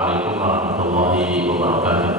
Assalamualaikum warahmatullahi wabarakatuh.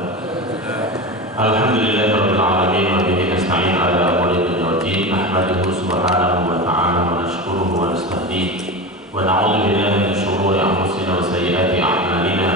Alhamdulillahirabbil alamin wa bihi nasta'in ala umuri dunya waddin. Nahmaduhu subhanahu wa ta'ala wa nashkuruhu wa nasta'dinuhu wa na'udzu billahi min shururi anfusina wa sayyiati a'malina.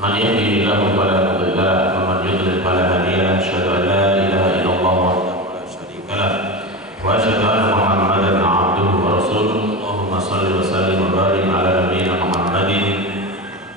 Man yahdihillahu fala mudilla lahu wa man yudlil fala hadiya lahu. Asyhadu an la ilaha illallah wahdahu la syarika lahu wa asyhadu anna Muhammadan 'abduhu wa rasuluhu. Allahumma shalli wa sallim wa barik ala nabiyyina Muhammadin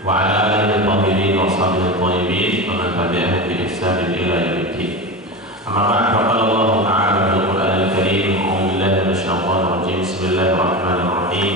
wa ala alihi al-tahirin wa sahbihi al-tayyibin wa man tabi'ahum bi ihsan ila yaumil din. Amma ba'd, faqala Allah ta'ala fil Qur'an al-Karim, a'udzu billahi minasy syaithanir rajim. Bismillahirrahmanirrahim.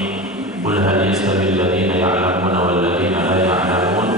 Qul hal yastawi alladhina ya'lamuna wal ladzina la ya'lamun,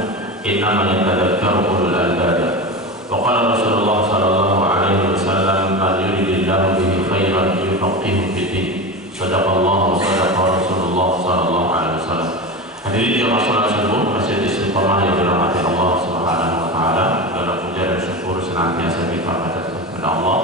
innama yatadhakkaru ulul albab. Wa qala Rasulullah sallallahu alaihi wasallam, man yuridillahu bihi khairan yufaqihuhu fid din. Shadaqallahu wa shadaqa Rasulullah sallallahu alaihi wasallam. Hadirin jemaah salat subuh Masjid Istiqomah yang dirahmati Allah Subhanahu wa taala, segala puja dan syukur senantiasa kita panjatkan kepada Allah,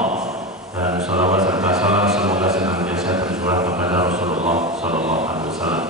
dan salawat serta salam semoga senantiasa tercurah kepada Rasulullah sallallahu alaihi wasallam.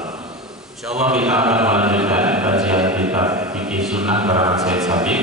Insyaallah kita akan melanjutkan kajian kitab Fikih Sunnah karangan Syekh Sabiq.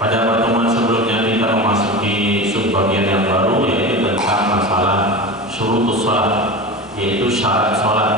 Pada pertemuan sebelumnya kita memasuki subbagian yang baru, yaitu tentang masalah syurutus shalah, yaitu syarat salat.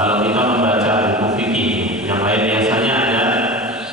Kalau kita membaca buku fikih yang lain biasanya ada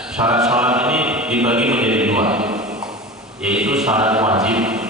syarat sholat ini dibagi menjadi dua, yaitu syarat wajib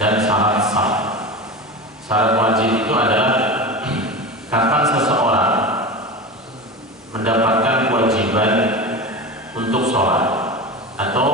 dan syarat sah. Syarat wajib itu adalah kapan seseorang mendapatkan kewajiban untuk sholat, atau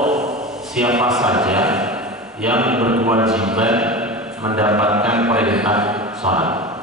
siapa saja yang berkewajiban mendapatkan perintah sholat.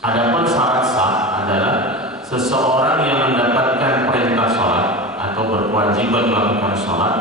Adapun syarat sah adalah seseorang yang mendapatkan perintah sholat atau berkewajiban melakukan sholat,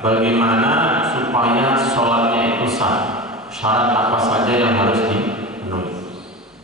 bagaimana supaya sholatnya itu sah, syarat apa saja yang harus dipenuhi.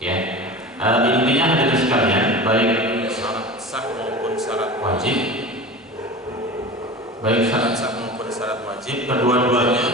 Ya, intinya hadirin sekalian, baik syarat sah maupun syarat wajib, kedua-duanya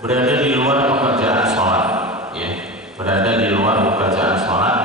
berada di luar pekerjaan sholat. Ya, berada di luar pekerjaan sholat.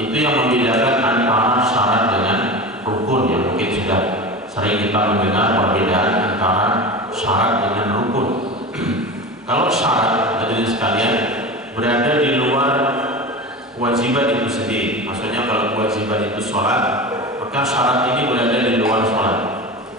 Itu yang membedakan antara syarat dengan rukun, yang mungkin sudah sering kita mendengar perbedaan antara syarat dengan rukun. Kalau syarat, hadirin sekalian, berada di luar kewajiban itu sendiri. Maksudnya kalau kewajiban itu sholat, maka syarat ini berada di luar sholat.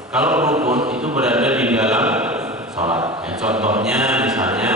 Kalau rukun itu berada di dalam sholat. Ya, contohnya misalnya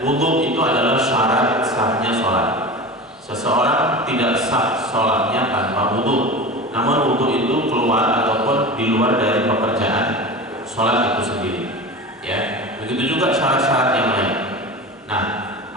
wudhu itu adalah syarat sahnya sholat. Seseorang tidak sah sholatnya tanpa wudhu, namun wudhu itu keluar ataupun di luar dari pekerjaan sholat itu sendiri. Ya, begitu juga syarat-syarat yang lain. Nah,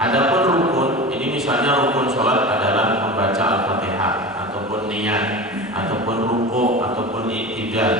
adapun rukun, ini misalnya rukun sholat adalah membaca Al-Fatihah, ataupun niat, ataupun ruku, ataupun i'tidal.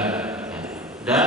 Ya. Dan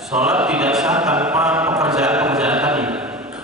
sholat tidak sah tanpa pekerjaan-pekerjaan tadi,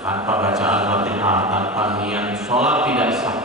tanpa baca Al-Fatihah, tanpa niat, sholat tidak sah.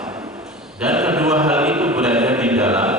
Dan kedua hal itu berada di dalam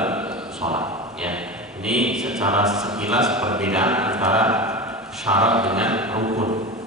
sholat. Ya, ini secara sekilas perbedaan antara syarat dengan rukun.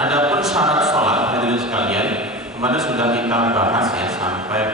Adapun syarat sholat, hadirin sekalian, kemarin sudah kita bahas ya sampai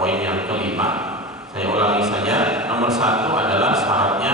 poin yang kelima. Saya ulangi saja. Nomor 1 adalah syaratnya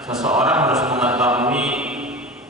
seseorang harus mengetahui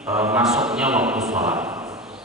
masuknya waktu sholat.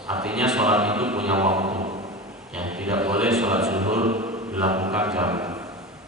Artinya sholat itu punya waktu. Ya, tidak boleh sholat zuhur dilakukan jam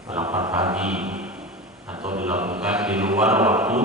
8 pagi atau dilakukan di luar waktu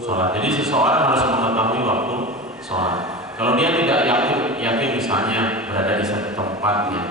sholat. Jadi seseorang harus mengetahui waktu sholat. Kalau dia tidak yakin misalnya berada di satu tempat ya,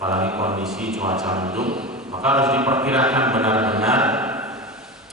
apalagi kondisi cuaca mendung, maka harus diperkirakan benar-benar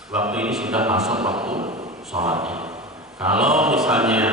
waktu ini sudah masuk waktu sholatnya. Kalau misalnya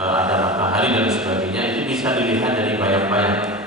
ada matahari dan sebagainya, itu bisa dilihat dari bayang-bayang.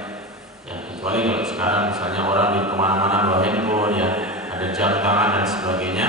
Ya, kecuali kalau sekarang misalnya orang di kemana-mana bawa handphone ya, ada jam tangan dan sebagainya,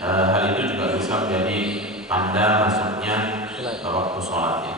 hal itu juga bisa menjadi tanda masuknya waktu sholat ya.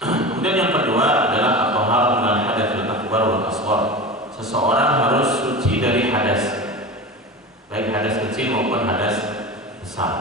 Kemudian yang kedua adalah at-taharah minal hadatsil akbar wal asghar. Seseorang harus suci dari hadas, baik hadas kecil maupun hadas besar.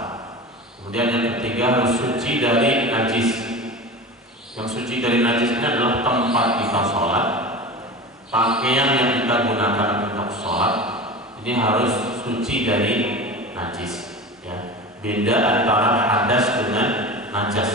Kemudian yang ketiga harus suci dari najis. Yang suci dari najis ini adalah tempat kita sholat, pakaian yang kita gunakan untuk sholat, ini harus suci dari najis. Ya. beda antara hadas dengan najas.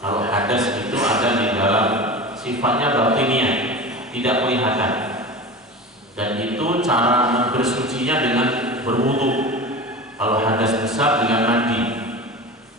Kalau hadas itu ada di dalam sifatnya batiniah, tidak kelihatan. Dan itu cara bersucinya dengan berwudu. Kalau hadas besar dengan mandi.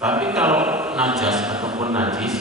Tapi kalau najas ataupun najis,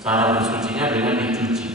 cara bersucinya dengan dicuci.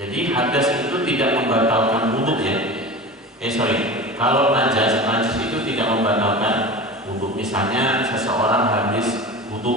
Jadi hadas itu tidak membatalkan wudu ya. Kalau najis itu tidak membatalkan wudu. Misalnya seseorang habis wudu,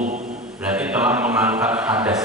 berarti telah mengangkat hadas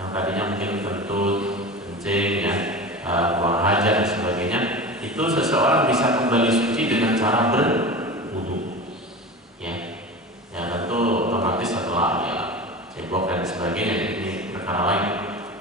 yang tadinya mungkin kentut, kencing, ya, buang hajat dan sebagainya. Itu seseorang bisa kembali suci dengan cara berwudu. Ya, tentu otomatis setelah ya cebok dan sebagainya, ini perkara lain.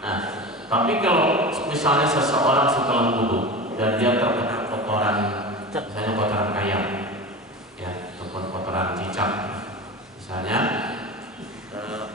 Nah, tapi kalau misalnya seseorang setelah wudu dan dia terkena kotoran, misalnya kotoran ayam, ya, ataupun kotoran cicak, misalnya,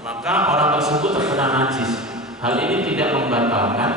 maka orang tersebut terkena najis. Hal ini tidak membatalkan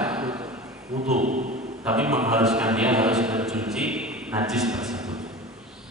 wudu, tapi mengharuskan dia harus mencuci najis tersebut.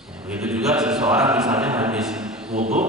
Ya, begitu juga seseorang misalnya habis wudu,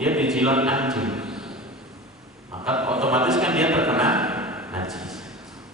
dia dijilat anjing, maka otomatis kan dia terkena najis.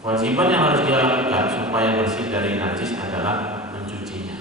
Kewajiban yang harus dia lakukan supaya bersih dari najis adalah mencucinya.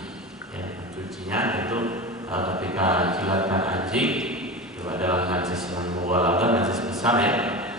Ya, mencucinya itu ketika jilatan anjing itu adalah najis yang mughalladzah, najis besar ya,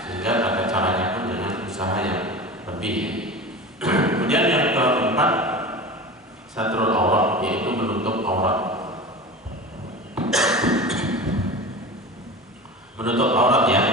sehingga ada caranya pun dengan usaha yang lebih. Ya. Kemudian yang keempat, satrul aurat, yaitu menutup aurat. Menutup aurat ya,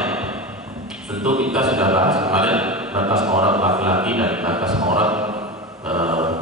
tentu kita sudah bahas kemarin batas aurat laki-laki dan batas aurat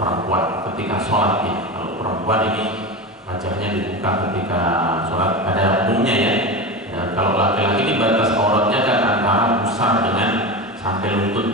perempuan ketika sholat ya. Kalau perempuan ini wajahnya dibuka ketika sholat pada umumnya ya. Kalau laki-laki ini batas auratnya kan antara pusar dengan sampai lutut.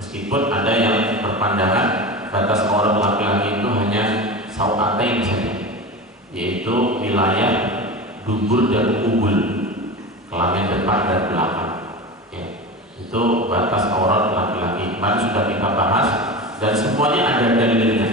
Meskipun ada yang berpandangan batas aurat laki-laki itu hanya sau'atain saja, yaitu wilayah dubur dan kubul, kelamin depan dan belakang. Itu batas aurat laki-laki. Kemarin sudah kita bahas dan semuanya ada dalilnya.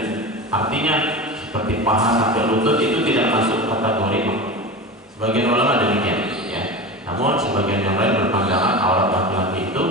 Artinya seperti paha sampai lutut itu tidak masuk kategori. Sebagian ulama demikian ya. Namun sebagian yang lain berpandangan aurat laki-laki itu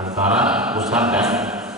antara pusar dan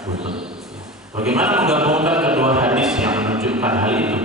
lutut. Bagaimana menggabungkan kedua hadis yang menunjukkan hal itu?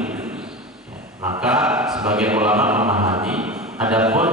Ya, maka sebagian ulama memahami adapun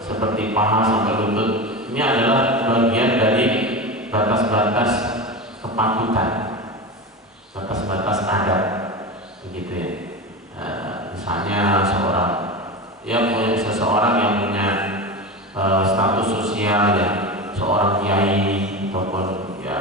seperti paha sampai lutut ini adalah bagian dari batas-batas kepatutan, batas-batas adat, begitu ya. Misalnya seseorang yang punya status sosial ya, seorang kiai ataupun ya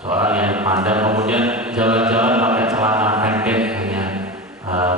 seorang yang pandang, kemudian jalan-jalan pakai celana pendek hanya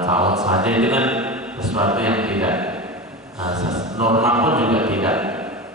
kaos saja, itu kan sesuatu yang tidak norma pun juga tidak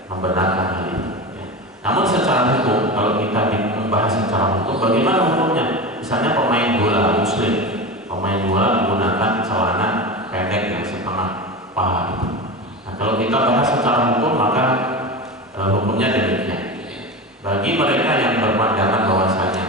membenarkan hal itu. Ya. Namun secara hukum, kalau kita membahas secara hukum, bagaimana hukumnya? Misalnya pemain bola muslim, pemain bola menggunakan celana pendek yang setengah paha itu. Nah, kalau kita bahas secara hukum, maka hukumnya demikian. Bagi mereka yang berpandangan bahwasanya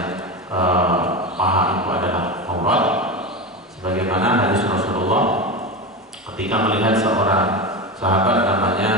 paha itu adalah aurat, sebagaimana hadis Rasulullah ketika melihat seorang sahabat namanya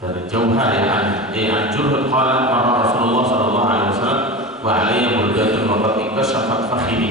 dari Jauhar ya, Jurhud qala marra Rasulullah sallallahu alaihi wasallam wa alayya burdatun wa qad inkashafat fakhidhi.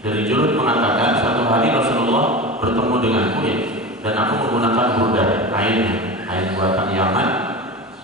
Dari Jurhud mengatakan, suatu hari Rasulullah bertemu denganku ya, dan aku menggunakan burdah, kain buatan Yaman,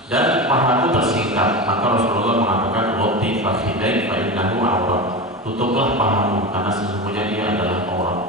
dan pahaku tersingkap. Maka Rasulullah mengatakan, waqti fakhidai fa innahu aurat. Tutuplah pahamu karena sesungguhnya ia adalah aurat.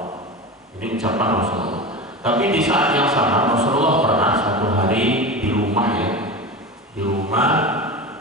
Ini ucapan Rasulullah. Tapi di saat yang sama Rasulullah pernah suatu hari di rumah ya, di rumah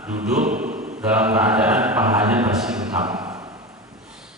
duduk dalam keadaan pahanya tersingkap.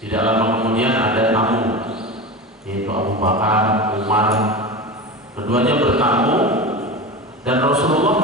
Tidak lama kemudian ada tamu, yaitu Abu Bakar, Umar, keduanya bertamu dan Rasulullah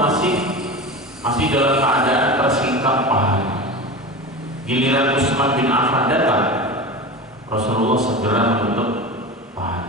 masih dalam keadaan tersingkap pahanya. Giliran Utsman bin Affan datang, Rasulullah segera menutup pahanya.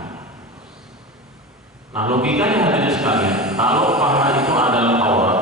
Nah, logikanya hadirin sekalian, kalau paha itu adalah aurat,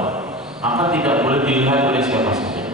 maka tidak boleh dilihat oleh siapa saja.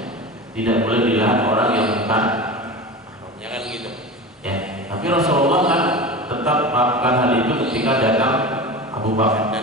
Tidak boleh dilihat orang yang bukan, ya kan gitu. Ya, tapi Rasulullah kan tetap melakukan hal itu ketika datang Abu Bakar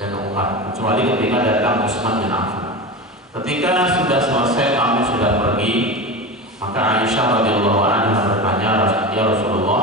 dan Umar, kecuali ketika datang Utsman bin Affan. Ketika sudah selesai, kamu sudah pergi, maka Aisyah radhiyallahu anha bertanya, ya Rasulullah,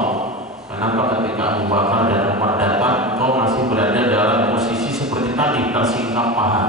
kenapa ketika Abu Bakar dan Umar datang, engkau masih berada dalam posisi seperti tadi, tersingkap paha?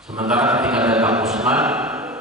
Sementara ketika datang Utsman,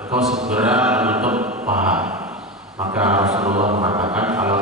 engkau segera menutup paha. Maka Rasulullah mengatakan, kalau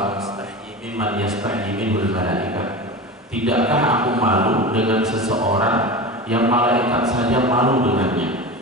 mimman yastahyi minhul malaika, tidakkah aku malu dengan seseorang yang malaikat saja malu dengannya?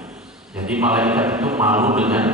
Jadi malaikat itu malu dengan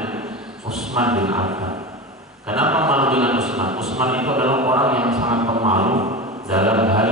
Utsman bin Affan. Kenapa malu dengan Utsman? Utsman itu adalah orang yang sangat pemalu dalam hal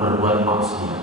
berbuat maksiat.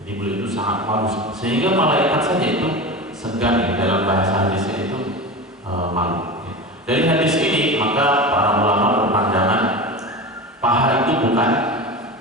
Jadi beliau itu sangat malu, sehingga malaikat saja itu segan ya, dalam bahasa hadis itu malu. Dari hadis ini maka para ulama berpandangan paha itu bukan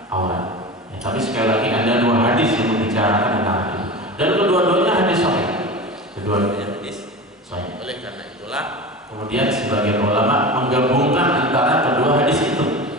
aurat. Ya, tapi sekali lagi ada dua hadis yang membicarakan tentang itu, dan kedua-duanya hadis sahih. Kedua-duanya hadis sahih. Oleh karena itulah kemudian sebagian ulama menggabungkan antara kedua hadis itu.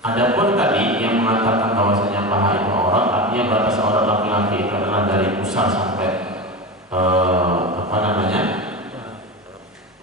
Adapun tadi yang mengatakan bahwasanya paha itu aurat, artinya batas aurat laki-laki itu adalah dari pusar sampai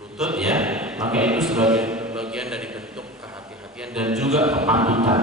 lutut ya, maka itu sebagai bagian dari bentuk kehati-hatian dan juga kepatutan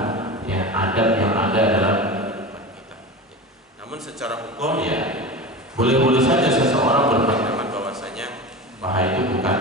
ya, adab yang ada dalam kehidupan kita. Namun secara hukum ya boleh-boleh saja seseorang berpandangan bahwasanya paha itu bukan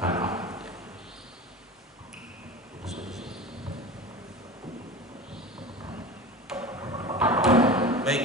aurat. Baik,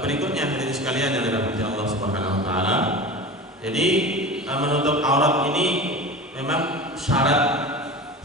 berikutnya hadirin sekalian yang dirahmati Allah Subhanahu wa taala. Jadi menutup aurat ini memang syarat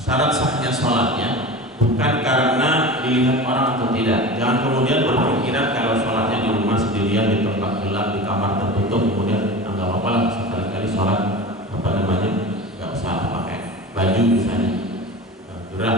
sahnya sholatnya, bukan karena dilihat orang atau tidak. Jangan kemudian berpikiran kalau sholatnya di rumah sendirian, di tempat gelap, di kamar tertutup, kemudian nggak apa-apa lah sekali-kali sholat nggak usah pakai baju misalnya, gerah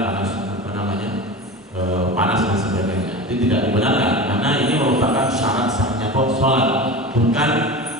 panas dan sebagainya. Itu tidak dibenarkan, karena ini merupakan syarat sahnya sholat, bukan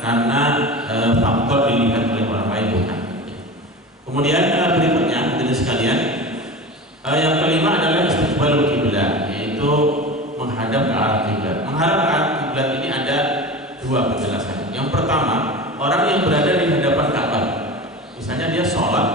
karena faktor dilihat oleh orang lain, bukan. Kemudian berikutnya hadirin sekalian, yang kelima adalah istiqbalul kiblat, yaitu menghadap ke arah kiblat. Menghadap ke arah kiblat ini ada dua penjelasan. Yang pertama, orang yang berada di hadapan Ka'bah, misalnya dia sholat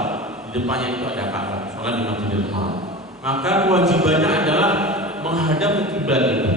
di depannya itu ada Ka'bah, sholat di Masjidil Haram, maka kewajibannya adalah menghadap ke kiblat itu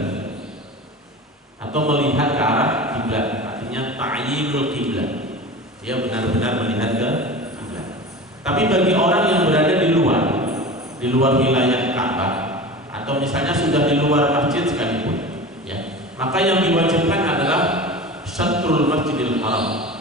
atau melihat ke arah kiblat, artinya ta'yinul kiblat, dia benar-benar melihat ke kiblat. Tapi bagi orang yang berada di luar wilayah Ka'bah, atau misalnya sudah di luar masjid sekalipun ya, maka yang diwajibkan adalah syatrul Masjidil Haram,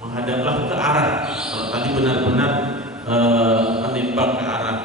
menghadaplah ke arah. Kalau tadi benar-benar menimbang ke arah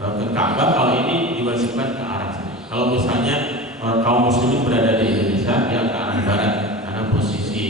ke Ka'bah, kalau ini diwajibkan ke arah sana. Kalau misalnya kaum muslimin berada di Indonesia, dia ke arah barat, karena posisi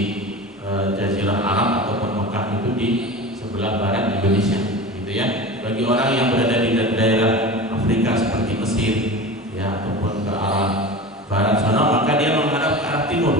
Jazirah Arab ataupun Mekah itu di sebelah barat Indonesia, gitu ya. Bagi orang yang berada di daerah Afrika seperti Mesir, ya, ataupun ke arah barat sana, maka dia menghadap ke arah timur.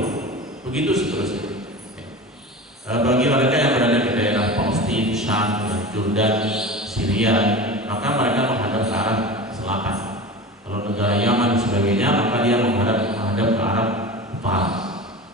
Begitu seterusnya. Bagi mereka yang berada di daerah Palestina, Syam, Jordan, Syria, maka mereka menghadap ke arah selatan. Kalau negara Yaman dan sebagainya, maka dia menghadap ke arah utara,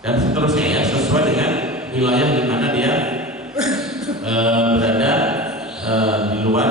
dan seterusnya ya, sesuai dengan wilayah di mana dia berada di luar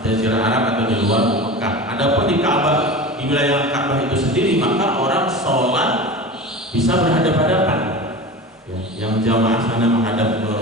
Jazirah Arab atau di luar Mekah. Adapun di Ka'bah, di wilayah Ka'bah itu sendiri, maka orang sholat bisa berhadapan-hadapan. Ya, yang jamaah sana menghadap ke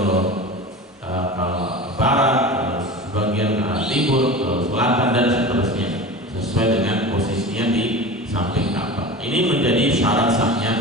barat, sebagian ke arah timur, ke selatan, dan seterusnya, sesuai dengan posisinya di samping Ka'bah. Ini menjadi syarat sahnya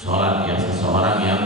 sholat ya, seseorang yang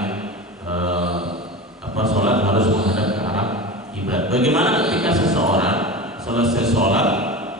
sholat harus menghadap ke arah kiblat. Bagaimana ketika seseorang selesai sholat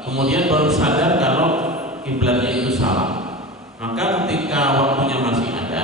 kemudian baru sadar kalau kiblatnya itu salah? Maka ketika waktunya masih ada,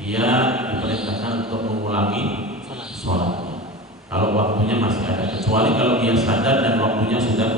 dia diperintahkan untuk mengulangi sholatnya. Kalau waktunya masih ada, kecuali kalau dia sadar dan waktunya sudah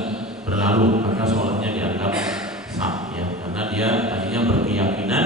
berlalu, maka sholatnya dianggap sah ya, karena dia tadinya berkeyakinan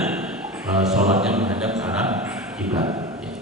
sholatnya menghadap ke arah kiblat. Ya.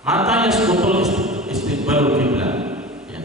Matanya sebetulnya istiqbalul kiblat. Ya.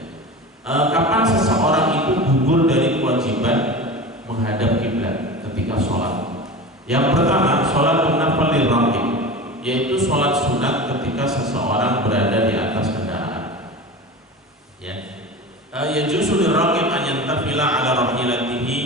menghadap kiblat ketika sholat. Yang pertama, sholat nafil liraqib, yaitu sholat sunat ketika seseorang berada di atas kendaraan. Ya, yajuzu liraqib an yantafila ala rahilatihi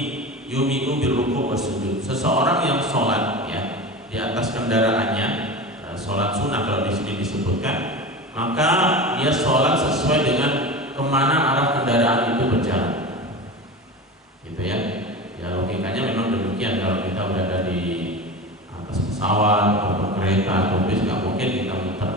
yumi'u birruku' wasujud. Seseorang yang sholat ya di atas kendaraannya, sholat sunnah kalau di sini disebutkan, maka dia sholat sesuai dengan kemana arah kendaraan itu berjalan, gitu ya. Ya logikanya memang demikian. Kalau kita berada di atas pesawat atau kereta atau bis, nggak mungkin kita muter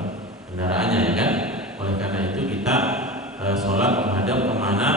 kendaraannya, ya kan. Oleh karena itu kita sholat menghadap kemana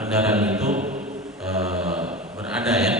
kendaraan itu berada, ya.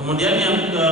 Kemudian yang ke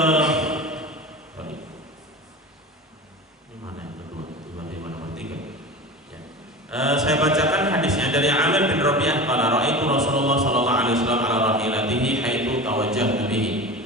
saya bacakan hadisnya dari Amir bin Rabi'ah qala ra'aitu Rasulullah sallallahu alaihi wasallam ala rahilatihi haitsu tawajjahtu bihi.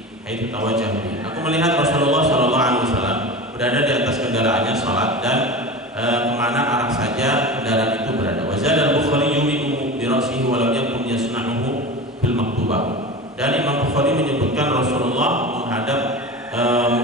Aku melihat Rasulullah sallallahu alaihi wasallam berada di atas kendaraannya salat dan kemana arah saja kendaraan itu berada. Wa zada al-Bukhari yumi'u bi ra'sihi wa lam yakun yasna'uhu bil maktubah. Dan Imam Bukhari menyebutkan Rasulullah menghadap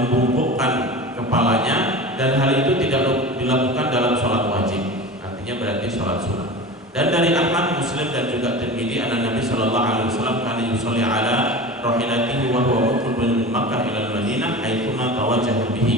membungkukkan kepalanya, dan hal itu tidak dilakukan dalam sholat wajib, artinya berarti sholat sunnah. Dan dari Ahmad, Muslim dan juga Tirmidzi, anna Nabi sallallahu alaihi wasallam kana yusalli ala rahilatihi wa huwa muqbil min Makkah ila al-Madinah haitsuma tawajjaha bihi.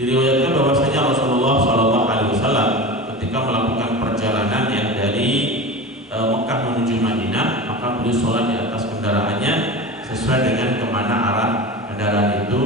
Diriwayatkan bahwasanya Rasulullah sallallahu alaihi wasallam ketika melakukan perjalanan yang dari Mekah menuju Madinah, maka beliau sholat di atas kendaraannya sesuai dengan kemana arah kendaraan itu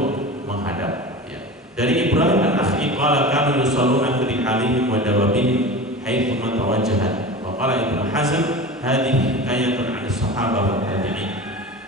menghadap. Ya. Dari Ibrahim an-Nakhai qala kanu yusalluna fi rihalihim wa dawabihim haitsu ma tawajjahat. Wa qala Ibnu Hazm hadhihi ayatun 'an as-sahabah wa tabi'in.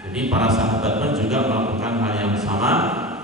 Jadi para sahabat pun juga melakukan hal yang sama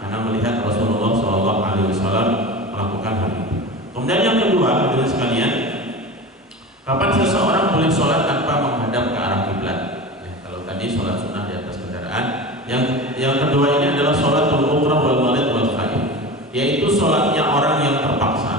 karena melihat Rasulullah sallallahu alaihi wasallam melakukan hal itu. Kemudian yang kedua, hadirin sekalian, kapan seseorang boleh sholat tanpa menghadap ke arah kiblat? Ya, kalau tadi sholat sunnah di atas kendaraan, yang kedua ini adalah sholatul mukrah wal marid wal khaif, yaitu sholatnya orang yang terpaksa,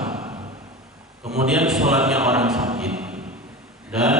kemudian sholatnya orang sakit, dan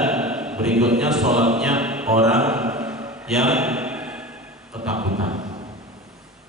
berikutnya sholatnya orang yang ketakutan.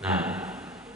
Nah,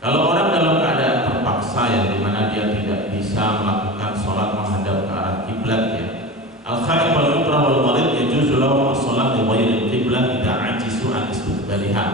kalau orang dalam keadaan terpaksa yang dimana dia tidak bisa melakukan sholat menghadap ke arah kiblat, ya, al-khaif wal mukrah wal marid yajuzu lahu as-shalat li ghairi al-qiblah idza ajizu an istiqbaliha.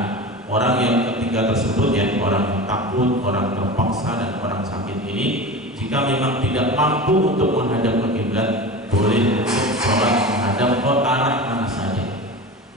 Orang yang ketiga tersebut, ya, orang takut, orang terpaksa dan orang sakit ini, jika memang tidak mampu untuk menghadap ke kiblat, boleh untuk sholat menghadap ke arah mana saja,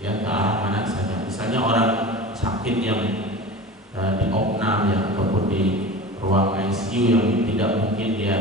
ya, ke arah mana saja. Misalnya orang sakit yang di opnam, ya, ataupun di ruang ICU yang tidak mungkin dia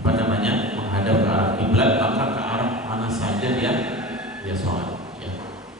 menghadap ke arah kiblat, maka ke arah mana saja dia sholat, ya.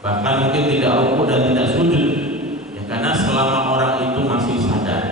Bahkan mungkin tidak rukuk dan tidak sujud, ya, karena selama orang itu masih sadar,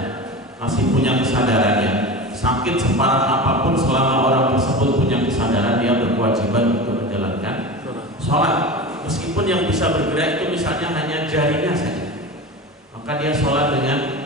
masih punya kesadarannya, sakit separah apapun, selama orang tersebut punya kesadaran, dia berkewajiban untuk menjalankan sholat. Meskipun yang bisa bergerak itu misalnya hanya jarinya saja, maka dia sholat dengan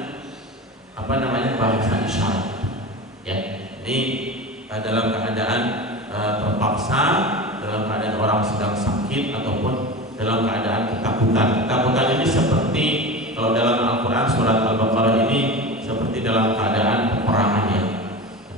bahasa isyarat, ya. Ini dalam keadaan terpaksa, dalam keadaan orang sedang sakit, ataupun dalam keadaan ketakutan. Ketakutan ini seperti kalau dalam Al-Quran surat Al-Baqarah ini seperti dalam keadaan peperangan, ya.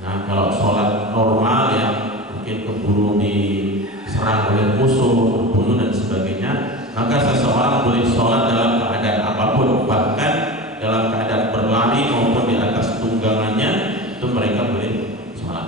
Nah, kalau sholat normal, ya, mungkin keburu diserang oleh musuh, terbunuh dan sebagainya, maka seseorang boleh sholat dalam keadaan apapun, bahkan dalam keadaan berlari maupun di atas tunggangannya, itu mereka boleh sholat.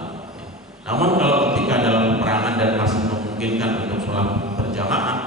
Namun kalau ketika dalam peperangan dan masih memungkinkan untuk sholat berjamaah,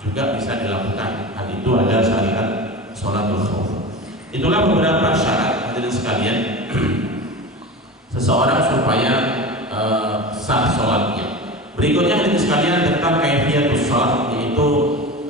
juga bisa dilakukan. Hal itu ada syariat sholatul khauf. Itulah beberapa syarat, hadirin sekalian, seseorang supaya sah sholatnya. Berikutnya, hadirin sekalian, tentang kaifiyatus sholat, yaitu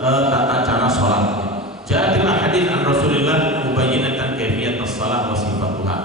tata cara sholatnya. Ja'atil hadits an Rasulillah mubayyinatan kaifiyatus shalah wa sifatuha.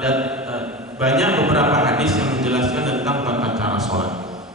Dan banyak beberapa hadis yang menjelaskan tentang tata cara sholat.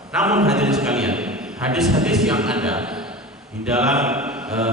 Namun hadirin sekalian, hadis-hadis yang ada di dalam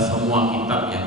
semua kitabnya,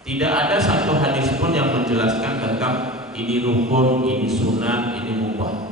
tidak ada satu hadis pun yang menjelaskan tentang ini rukun, ini sunnah, ini mubah.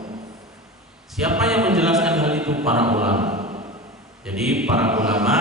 Siapa yang menjelaskan hal itu? Para ulama. Jadi para ulama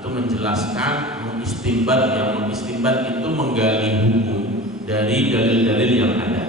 itu menjelaskan, mengistimbat. Yang mengistimbat itu menggali hukum dari dalil-dalil yang ada.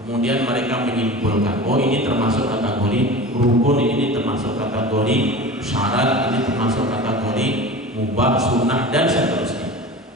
Kemudian mereka menyimpulkan, oh ini termasuk kategori rukun, ini termasuk kategori syarat, ini termasuk kategori mubah, sunnah, dan seterusnya.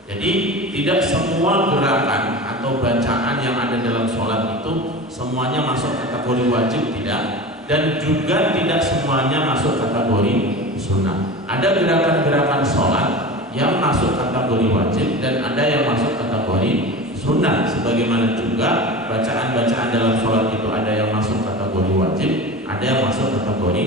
Jadi tidak semua gerakan atau bacaan yang ada dalam sholat itu semuanya masuk kategori wajib, tidak. Dan juga tidak semuanya masuk kategori sunnah. Ada gerakan-gerakan sholat yang masuk kategori wajib dan ada yang masuk kategori sunnah. Sebagaimana juga bacaan-bacaan dalam sholat itu ada yang masuk kategori wajib, ada yang masuk kategori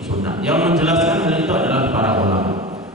sunnah. Yang menjelaskan hal itu adalah para ulama.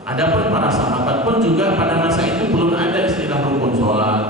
Adapun para sahabat pun juga pada masa itu belum ada istilah rukun sholat,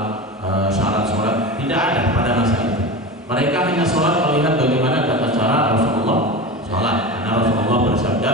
syarat sholat, tidak ada pada masa itu. Mereka hanya sholat melihat bagaimana tata cara Rasulullah sholat, karena Rasulullah bersabda,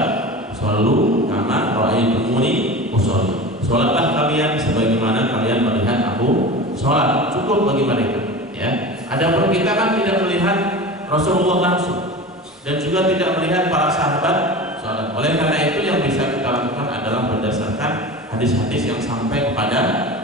"Shollu kama ra'aitumuni usolli." Sholatlah kalian sebagaimana kalian melihat aku sholat. Cukup bagi mereka. Ya. Adapun kita kan tidak melihat Rasulullah langsung dan juga tidak melihat para sahabat sholat. Oleh karena itu yang bisa kita lakukan adalah berdasarkan hadis-hadis yang sampai kepada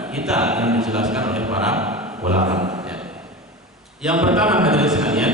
kita yang dijelaskan oleh para ulama. Ya. Yang pertama hadirin sekalian,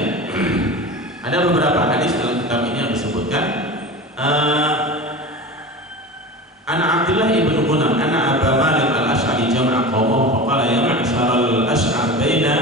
ada beberapa hadis dalam kitab ini yang disebutkan. Ana Abdullah ibn Gunam, ana Aba Malik al-Ash'ari jama'a qawmahu faqala ya ma'syar al-ash'ar baina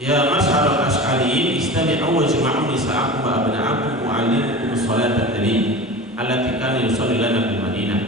ya ma'syar al-ash'ariyin istami'u wa jama'u nisa'akum wa abna'akum mu'allimukum salatan allati kana yusalli lana bil Madinah.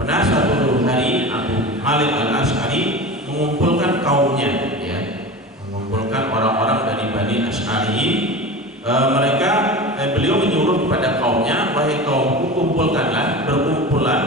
Pada suatu hari Abu Malik al-Ash'ari mengumpulkan kaumnya, ya, mengumpulkan orang-orang dari Bani Ash'ari. Beliau menyuruh kepada kaumnya, wahai kaumku, kumpulkanlah, berkumpulan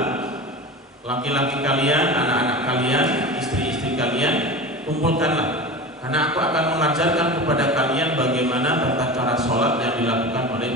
laki-laki kalian, anak-anak kalian, istri-istri kalian, kumpulkanlah, karena aku akan mengajarkan kepada kalian bagaimana tata cara sholat yang dilakukan oleh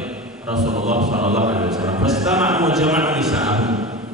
Rasulullah SAW. Fastama'u jama'u nisa'ahum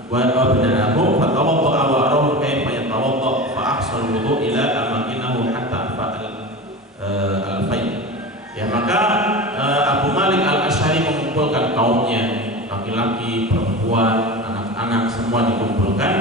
wa abna'ahum fatawadda'a wa arahu kaifa yatawadda' fa ahsal wudu' ila amakinahu hatta al-fay'. Ya, maka Abu Malik al-Ash'ari mengumpulkan kaumnya, laki-laki, perempuan, anak-anak semua dikumpulkan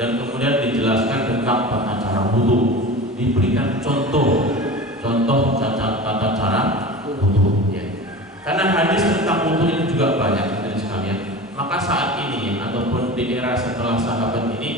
dan kemudian dijelaskan tentang tata cara wudu, diberikan contoh tata cara wudu. Ya. Karena hadis tentang wudu ini juga banyak dari sekalian. Maka saat ini ataupun di era setelah sahabat ini,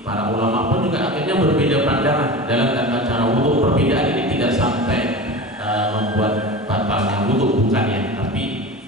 para ulama pun juga akhirnya berbeda pandangan dalam tata cara wudu. Perbedaan ini tidak sampai membuat batalnya wudu, bukan ya, tapi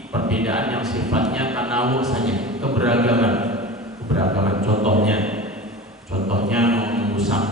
perbedaan yang sifatnya tanawur saja, keberagaman. Contohnya mengusap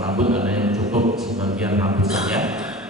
rambut ada yang cukup sebagian rambut saja,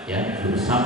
ya, diusap,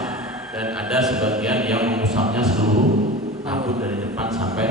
dan ada sebagian yang mengusapnya seluruh rambut dari depan sampai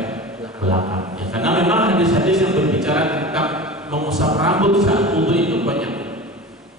belakang. Ya, karena memang hadis-hadis yang berbicara tentang mengusap rambut saat wudu itu banyak.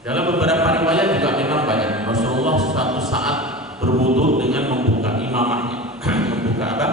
Dalam beberapa riwayat juga memang banyak. Rasulullah suatu saat berwudu dengan membuka imamahnya. Membuka apa?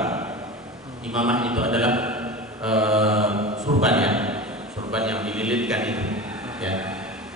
Imamah itu adalah surban, ya, surban yang dililitkan itu, ya,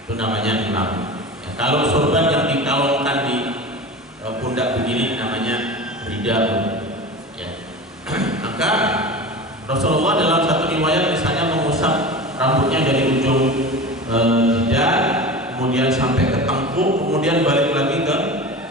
itu namanya imam. Ya, kalau surban yang dikalungkan di pundak begini namanya ridha. Ya. Maka Rasulullah dalam satu riwayat misalnya mengusap rambutnya dari ujung lidah, kemudian sampai ke tengkuk, kemudian balik lagi ke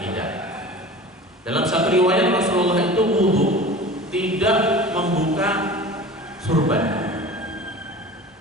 lidah. Dalam satu riwayat Rasulullah itu wudu tidak membuka surban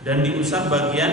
dan diusap bagian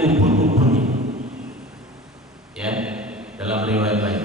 ubun-ubunnya, ya, dalam riwayat lain.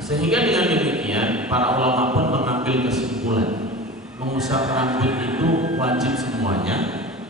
Sehingga dengan demikian para ulama pun mengambil kesimpulan mengusap rambut itu wajib semuanya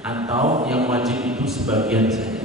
atau yang wajib itu sebagian saja.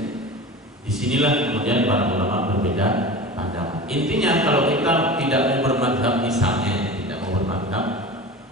Disinilah kemudian para ulama berbeda pandangan. Intinya kalau kita tidak mau bermadhab, misalnya tidak mau bermadhab,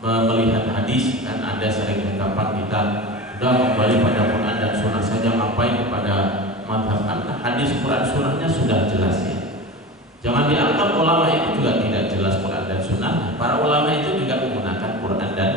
melihat hadis, dan ada sering ungkapan kita sudah kembali pada Quran dan Sunnah saja, ngapain kepada madhab? Hadis Quran Sunnahnya sudah jelas, ya. Jangan dianggap ulama itu juga tidak jelas Quran dan Sunnah. Para ulama itu juga menggunakan Quran dan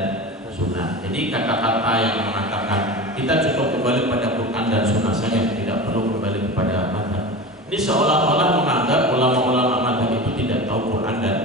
Sunnah. Jadi kata-kata yang mengatakan kita cukup kembali pada Quran dan Sunnah saja, tidak perlu kembali kepada madhab, ini seolah-olah menganggap ulama-ulama madhab itu tidak tahu Quran dan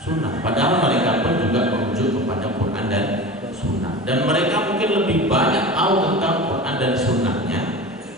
Sunnah. Padahal mereka pun juga merujuk kepada Quran dan Sunnah. dan mereka mungkin lebih banyak tahu tentang Quran dan Sunnahnya,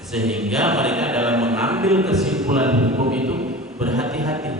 sehingga mereka dalam mengambil kesimpulan hukum itu berhati-hati,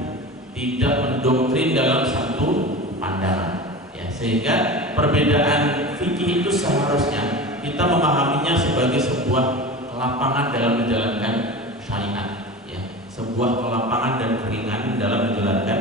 tidak mendoktrin dalam satu pandangan, ya, sehingga perbedaan fikih itu seharusnya kita memahaminya sebagai sebuah kelapangan dalam menjalankan syariat, ya, sebuah kelapangan dan keringanan dalam menjalankan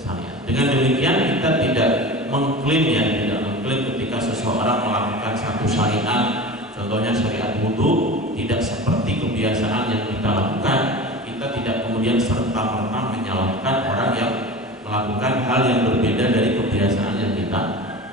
syariat. Dengan demikian kita tidak mengklaim, ya, tidak mengklaim ketika seseorang melakukan satu syariat, contohnya syariat wudhu, tidak seperti kebiasaan yang kita lakukan. Kita tidak kemudian serta-merta menyalahkan orang yang melakukan hal yang berbeda dari kebiasaan yang kita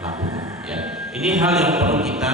lakukan, ya. Ini hal yang perlu kita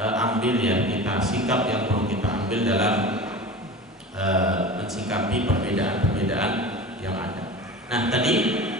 ambil, ya, kita sikap yang perlu kita ambil dalam mensikapi perbedaan-perbedaan yang ada. Nah, tadi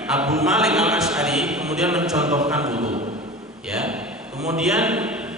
Abu Malik Al-Asy'ari kemudian mencontohkan wudu, ya. Kemudian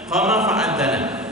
qama fa'adzana.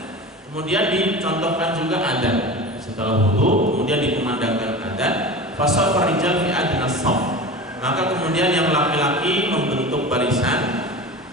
Kemudian dicontohkan juga adzan. Setelah wudu kemudian dikumandangkan adzan, fasafar rijal fi adnas shaf. Maka kemudian yang laki-laki membentuk barisan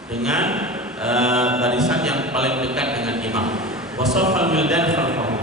dengan barisan yang paling dekat dengan imam. Wasafal wildan khalfahu.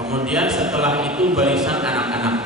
Kemudian setelah itu barisan anak-anak.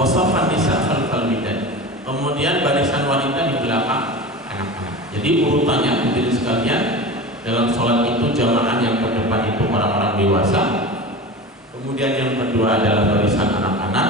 Wasafan nisa khalfal wildan. Kemudian barisan wanita di belakang anak-anak. Jadi urutannya hadirin sekalian, dalam sholat itu jamaah yang terdepan itu orang-orang dewasa. Kemudian yang kedua adalah barisan anak-anak.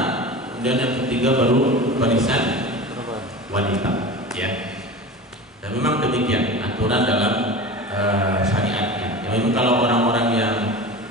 Kemudian yang ketiga baru barisan wanita, ya. Dan memang demikian aturan dalam syariatnya. Ya, memang kalau orang-orang yang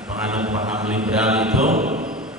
penganut paham liberal itu,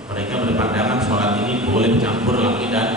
mereka berpandangan sholat ini boleh campur laki dan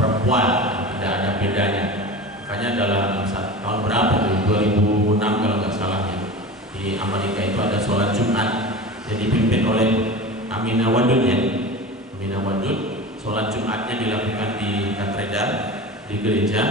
perempuan, tidak ada bedanya. Makanya dalam tahun berapa tuh, 2006 kalau nggak salah, ya, di Amerika itu ada sholat Jumat yang dipimpin oleh Aminah Wadud, ya. Aminah Wadud, sholat Jumatnya dilakukan di katedral, di gereja,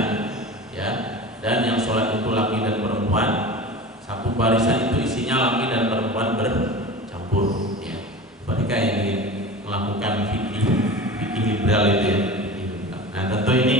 ya. Dan yang sholat itu laki dan perempuan, satu barisan itu isinya laki dan perempuan bercampur, ya. Mereka yang melakukan fikih liberal itu, ya. Nah, tentu ini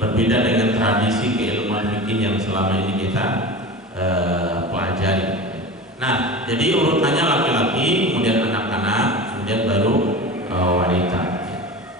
berbeda dengan tradisi keilmuan fikih yang selama ini kita pelajari. Nah, jadi urutannya laki-laki, kemudian anak-anak, kemudian baru wanita.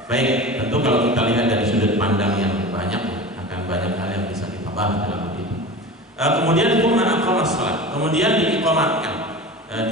Baik, tentu kalau kita lihat dari sudut pandang yang banyak, akan banyak hal yang bisa kita bahas dalam hal itu. Kemudian kemudian diiqamatkan,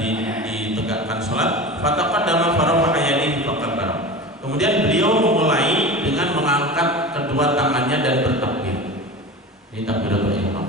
ditegakkan sholat. Fataqaddama farafa'a yadayhi faqabbara. Kemudian beliau memulai dengan mengangkat kedua tangannya dan bertakbir. Ini takbiratul ihram.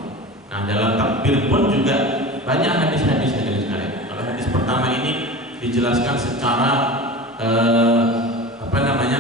Nah, dalam takbir pun juga banyak hadis-hadis yang sekalian. Kalau hadis pertama ini dijelaskan secara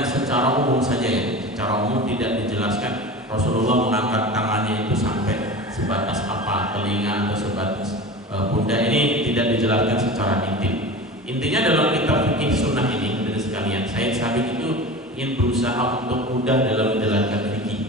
secara umum saja, ya. Secara umum tidak dijelaskan Rasulullah mengangkat tangannya itu sampai sebatas apa, telinga atau sebatas pundak. Ini tidak dijelaskan secara intim. Intinya dalam kitab fikih sunnah ini, dari sekalian, Said Sabiq itu ingin berusaha untuk mudah dalam menjalankan fikih,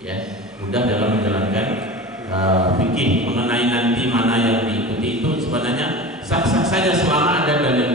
ya, mudah dalam menjalankan fikih. Mengenai nanti mana yang diikuti itu sebenarnya sah-sah saja selama ada dalil.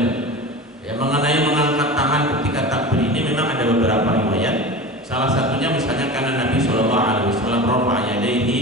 Ya, mengenai mengangkat tangan ketika takbir ini memang ada beberapa riwayat. Salah satunya misalnya karena Nabi Shallallahu Alaihi Wasallam rafa'a yadayhi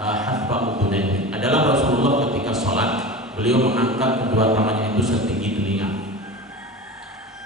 hasba udunayhi. Adalah Rasulullah ketika sholat beliau mengangkat kedua tangannya itu setinggi telinga.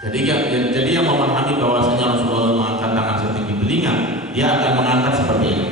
Jadi yang memahami bahwasanya Rasulullah mengangkat tangan setinggi telinga, dia akan mengangkat seperti ini.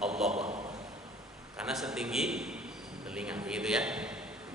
Allahu, karena setinggi telinga, begitu, ya.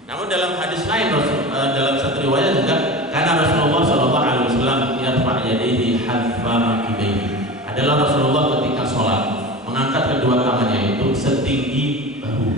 Namun dalam hadis lain, dalam satu riwayat juga, karena Rasulullah Shallallahu Alaihi Wasallam yarfa' yadayhi hadfa makibaihi. Adalah Rasulullah ketika sholat mengangkat kedua tangannya itu setinggi bahu.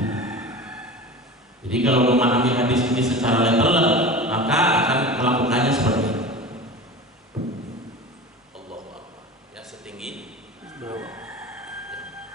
Jadi kalau memahami hadis ini secara literal, maka akan melakukannya seperti ini. Allahu Akbar, ya, setinggi bahu.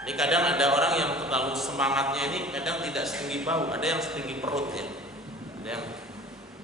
Ini kadang ada orang yang terlalu semangatnya ini kadang tidak setinggi bahu, ada yang setinggi perut, ya. Ada yang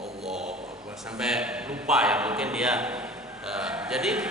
Allah sampai lupa, ya, mungkin dia. Jadi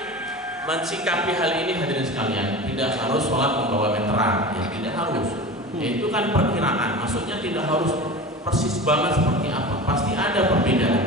mensikapi hal ini hadirin sekalian, tidak harus sholat membawa meteran, ya, tidak harus. Ya, itu kan perkiraan, maksudnya tidak harus persis banget seperti apa, pasti ada perbedaan,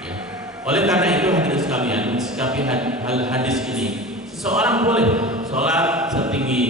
ya. Oleh karena itu hadirin sekalian, mensikapi hal hadis ini, seseorang boleh sholat setinggi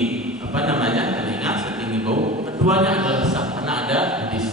telinga, setinggi bahu, kedua keduanya adalah sah karena ada hadis.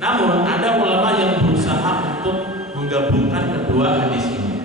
Namun ada ulama yang berusaha untuk menggabungkan kedua hadis ini.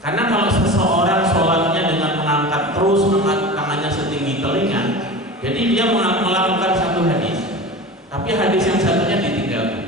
Karena kalau seseorang sholatnya dengan mengangkat terus tangannya setinggi telinga, jadi dia melakukan satu hadis, tapi hadis yang satunya ditinggalkan.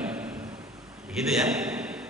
Begitu ya.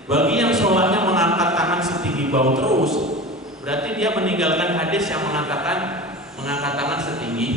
Bagi yang sholatnya mengangkat tangan setinggi bahu terus, berarti dia meninggalkan hadis yang mengatakan mengangkat tangan setinggi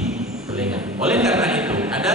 telinga. Oleh karena itu, ada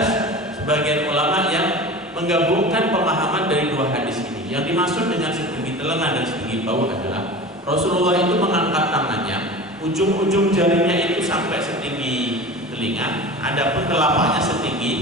sebagian ulama yang menggabungkan pemahaman dari dua hadis ini. Yang dimaksud dengan setinggi telinga dan setinggi bahu adalah Rasulullah itu mengangkat tangannya, ujung-ujung jarinya itu sampai setinggi telinga, adapun telapaknya setinggi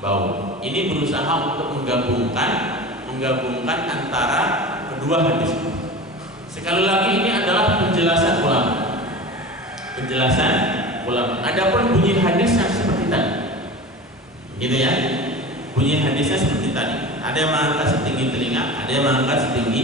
bahu. Ini berusaha untuk menggabungkan antara kedua hadis. Sekali lagi ini adalah penjelasan ulama. Adapun bunyi hadisnya seperti tadi, gitu ya. Bunyi hadisnya seperti tadi. Ada yang mengangkat setinggi telinga, ada yang mengangkat setinggi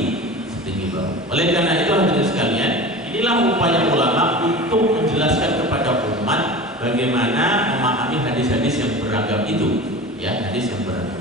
bahu. Oleh karena itu hadirin sekalian, inilah upaya ulama untuk menjelaskan kepada umat bagaimana memahami hadis-hadis yang beragam itu, ya, hadis yang beragam.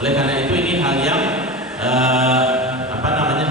Oleh karena itu ini hal yang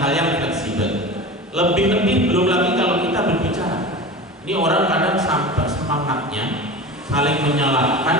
hal yang fleksibel. Lebih-lebih belum lagi kalau kita berbicara. Ini orang kadang sampai semangatnya saling menyalahkan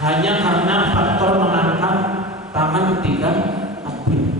hanya karena faktor mengangkat tangan ketika takbir.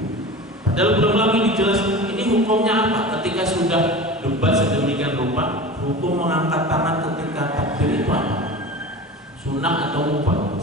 Padahal belum lagi dijelaskan ini hukumnya apa ketika sudah debat sedemikian rupa, hukum mengangkat tangan ketika takbir itu apa? Sunnah atau mubah?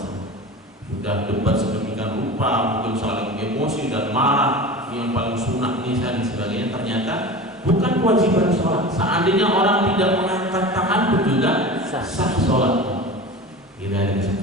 Sudah debat sedemikian rupa, mungkin saling emosi dan marah, ini yang paling sunnah ini dan sebagainya, ternyata bukan kewajiban sholat. Seandainya orang tidak mengangkat tangan pun juga sah sholat.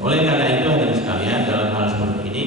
Oleh karena itu hadirin sekalian, dalam hal seperti ini,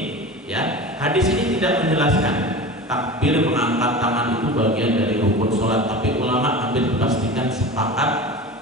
ya, hadis ini tidak menjelaskan takbir mengangkat tangan itu bagian dari rukun sholat, tapi ulama hampir dipastikan sepakat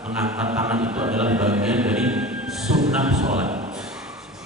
mengangkat tangan itu adalah bagian dari sunnah sholat.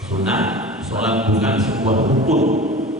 Sunnah sholat bukan sebuah rukun.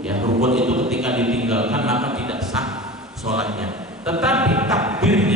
Ya, rukun itu ketika ditinggalkan maka tidak sah sholatnya. Tetapi takbir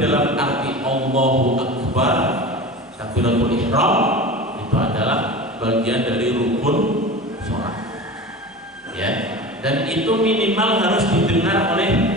dalam arti Allahu Akbar, takbiratul ihram itu adalah bagian dari rukun sholat. Ya, dan itu minimal harus didengar oleh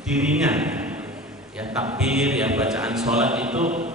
dirinya. Ya, takbir, yang bacaan sholat itu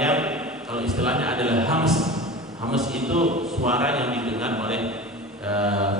yang kalau istilahnya adalah hams. Hams itu suara yang didengar oleh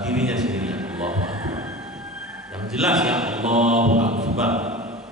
dirinya sendiri. Allahu Akbar. Yang jelas ya Allahu Akbar.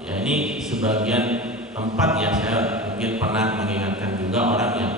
Ya, ini sebagian tempat ya saya mungkin pernah mengingatkan juga orang yang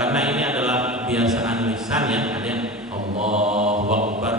karena ini adalah kebiasaan lisan ya, ada yang Allahu Akbar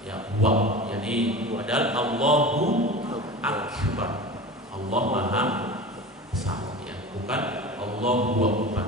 ya wa. Jadi padahal Allahu Akbar. Allah Maha Besar ya, bukan Allahu Akbar.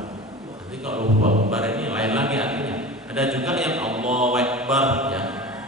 Nanti kalau Allahu Akbar ini lain lagi artinya. Ada juga yang Allahu Akbar ya,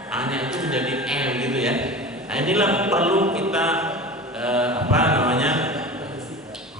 A-nya itu menjadi E gitu ya. Nah, inilah perlu kita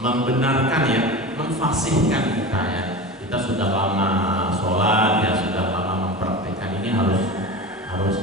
membenarkan ya, memfasihkan kita ya. Kita sudah lama sholat ya, sudah lama mempraktikkan ini, harus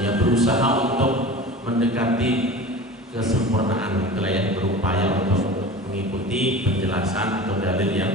ya berusaha untuk mendekati kesempurnaan gitu lah ya, berupaya untuk mengikuti penjelasan atau dalil yang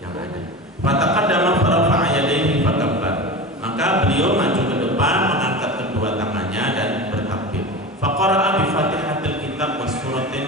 ada. Fataqaddama farafa'a yadayhi fakabbar. Maka beliau maju ke depan, mengangkat kedua tangannya dan bertakbir. Faqara'a bi Fatihatil kitab was suratin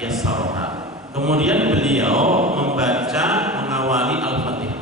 yassaraha. Kemudian beliau membaca mengawali Al-Fatihah.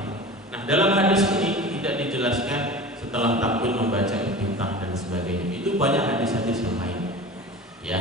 Nah, dalam hadis ini tidak dijelaskan setelah takbir membaca iftitah dan sebagainya. Itu banyak hadis-hadis yang lain. Ya.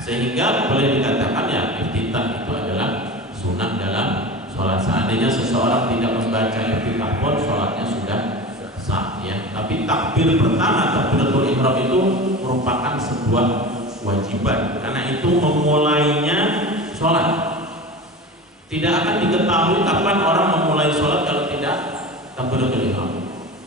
Sehingga boleh dikatakan ya iftitah itu adalah sunnah dalam sholat. Seandainya seseorang tidak membaca iftitah pun sholatnya sudah sah ya. Tapi takbir pertama, takbiratul ihram itu merupakan sebuah kewajiban karena itu memulainya sholat. Tidak akan diketahui kapan orang memulai sholat kalau tidak takbiratul ihram.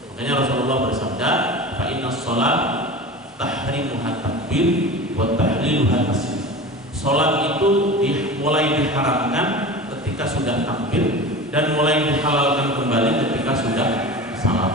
Makanya Rasulullah bersabda, fa inna sholat tahrimuha takbir wa tahliluha tasbih. Sholat itu mulai diharamkan ketika sudah takbir dan mulai dihalalkan kembali ketika sudah salam.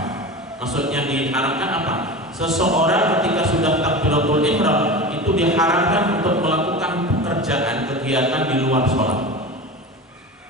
Maksudnya diharamkan apa? Seseorang ketika sudah takbiratul ihram itu diharamkan untuk melakukan pekerjaan kegiatan di luar sholat,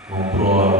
ngobrol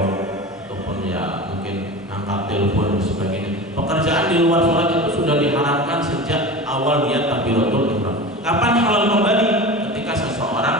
ataupun ya mungkin angkat telepon dan sebagainya. Pekerjaan di luar sholat itu sudah diharamkan sejak awal niat takbiratul ihram. Kapan halal kembali? Ketika seseorang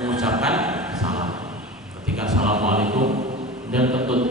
mengucapkan salam, ketika assalamualaikum dan ketut,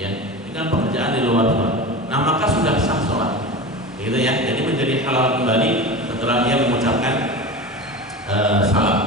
ya, ini kan pekerjaan di luar sholat. Nah maka sudah sah sholat, gitu ya. Jadi menjadi halal kembali setelah dia mengucapkan salam.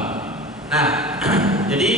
Nah, jadi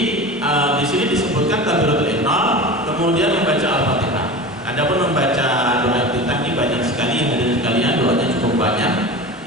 di sini disebutkan takbiratul ihram, kemudian membaca Al-Fatihah. Adapun membaca doa iftitah ini banyak sekali yang hadirin sekalian, doanya cukup banyak.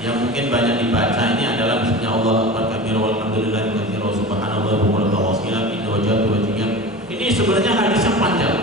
Yang mungkin banyak dibaca ini adalah misalnya Allahu akbar kabira walhamdulillahi katsira wa subhanallahi wa bihamdihi wasila inna wajhatu wajhiya. Ini sebenarnya hadisnya panjang.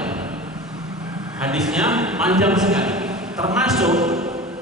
Hadisnya panjang sekali. Termasuk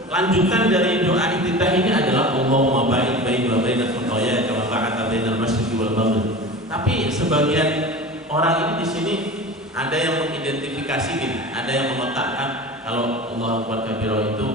lanjutan dari doa iftitah ini adalah Allahumma ba'id baini wa baina khataaya kama ba'adta bainal masyriqi wal maghrib. Tapi sebagian orang ini di sini ada yang mengidentifikasi gini, ada yang mengatakan kalau Allahu akbar kabira itu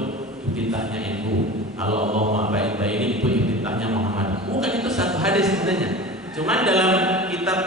iftitahnya ibu, kalau Allahumma ba'id baini itu iftitahnya Muhammad. Bukan, itu satu hadis sebenarnya. Cuman dalam kitab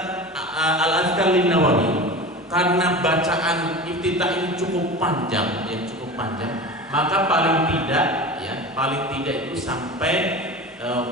Al-Azkar Lin-Nawawi, karena bacaan iftitah ini cukup panjang, ya cukup panjang, maka paling tidak itu sampai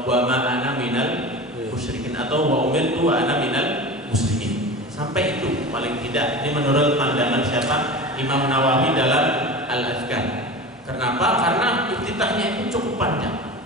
wa ma ana minal musyrikin atau wa umirtu wa ana minal muslimin. Sampai itu paling tidak. Ini menurut pandangan siapa? Imam Nawawi dalam Al-Azkar. Kenapa? Karena iftitahnya itu cukup panjang.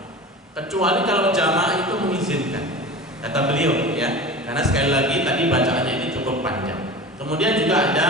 Kecuali kalau jamaah itu mengizinkan. Kata beliau, ya. Karena sekali lagi tadi bacaannya ini cukup panjang. Kemudian juga ada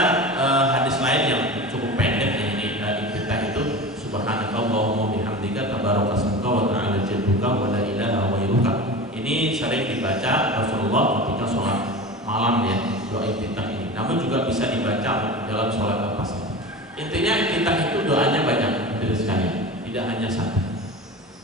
hadis lain yang cukup pendek ya, ini iftitah itu subhanakallahumma bihamdika tabarakasmuka wa ta'ala jadduka wa la ilaha ghairuka. Ini sering dibaca Rasulullah ketika sholat malam ya, doa iftitah ini. Namun juga bisa dibaca dalam sholat apa saja. Intinya iftitah itu doanya banyak sekali, tidak hanya satu.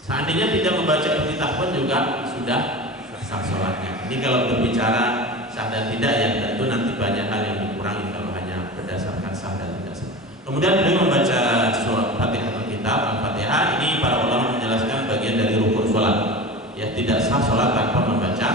Seandainya tidak membaca iftitah pun juga sudah sah sholatnya. Ini kalau berbicara sah dan tidak ya, tentu nanti banyak hal yang dikurangi kalau hanya berdasarkan sah dan tidak sah. Kemudian beliau membaca surat Fatihah kitab Al-Fatihah. Ini para ulama menjelaskan bagian dari rukun sholat. Ya, tidak sah sholat tanpa membaca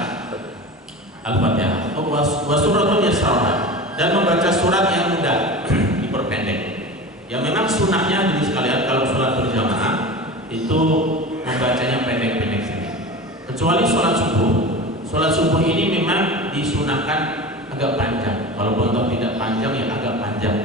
Al-Fatihah. Wasuratul yasrah, dan membaca surat yang mudah diperpendek. Ya memang sunahnya jadi sekalian kalau sholat berjamaah itu membacanya pendek-pendek saja. Kecuali sholat subuh. Sholat subuh ini memang disunahkan agak panjang. Walaupun tidak panjang ya agak panjang,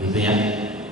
gitu ya.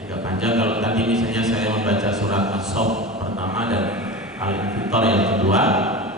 Agak panjang. Kalau tadi misalnya saya membaca surat As-Saff pertama dan Al-Infitar yang kedua,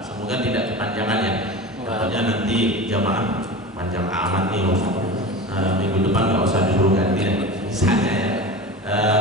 semoga tidak kepanjangan ya. Katanya nanti jamaah panjang amat nih, minggu depan nggak usah disuruh ganti ya. Misalnya ya.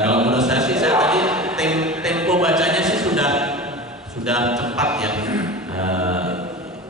Kalau menurut saya sih, saya tadi tempo bacanya sih sudah cepat ya.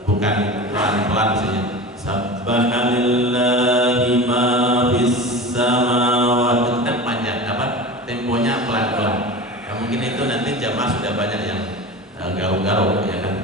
Bukan pelan-pelan saja. Subhanallahi ma fis samawati, kan panjang, apa? Temponya pelan-pelan. Ya, mungkin itu nanti jamaah sudah banyak yang garuk-garuk ya kan.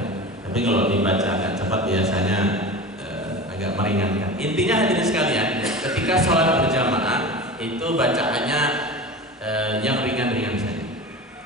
Tapi kalau dibaca agak cepat biasanya agak meringankan. Intinya hadirin sekalian, ketika sholat berjamaah itu bacaannya yang ringan-ringan saja.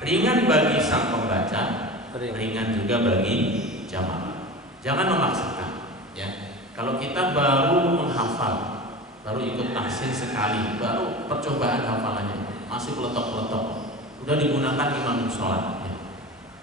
Ringan bagi sang pembaca, ringan juga bagi jamaah. Jangan memaksakan, ya. Kalau kita baru menghafal, baru ikut tahsin sekali, baru percobaan hafalannya, masih peletok-peletok, udah digunakan imam sholat. Ya.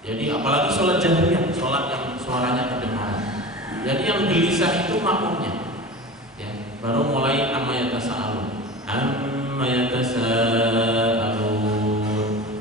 Jadi apalagi sholat jahriyah, sholat yang suaranya kedengaran. Jadi yang gelisah itu makmumnya, ya. Baru mulai amma yatasa'alun, amma yatasa'alun,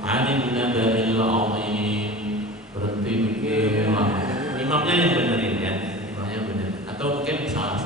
'anil naba'il 'azim, berhenti mikir. Imamnya yang benerin ya, imamnya bener. Atau mungkin salah.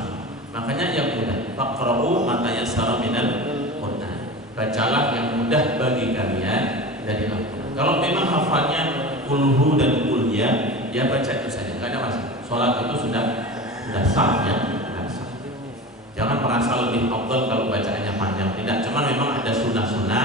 Makanya yang mudah. Faqra'u ma tayassara minal Qur'an. Bacalah yang mudah bagi kalian dari Al-Qur'an. Kalau memang hafalnya kulhu dan kulya, ya baca itu saja. Enggak ada masalah. Salat itu sudah sah ya, sudah sah. Jangan merasa lebih afdal kalau bacaannya panjang. Tidak, cuma memang ada sunnah-sunnah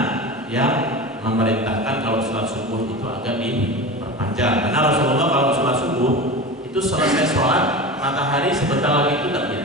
yang memerintahkan kalau salat subuh itu agak diperpanjang. Karena Rasulullah kalau salat subuh itu selesai sholat, matahari sebentar lagi itu terbit.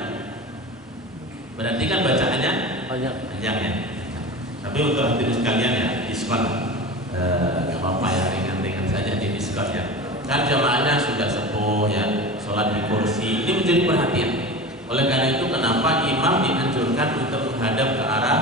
Berarti kan bacaannya panjang ya. Tapi untuk hadirin sekalian ya, diskon, nggak apa-apa ya, ringan-ringan saja di diskon ya. Kan jamaahnya sudah sepuh ya, sholat di kursi. Ini menjadi perhatian. Oleh karena itu kenapa imam dianjurkan untuk menghadap ke arah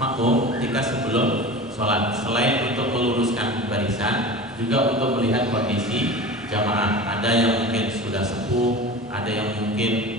makmum ketika sebelum sholat. Selain untuk meluruskan barisan, juga untuk melihat kondisi jamaah. Ada yang mungkin sudah sepuh, ada yang mungkin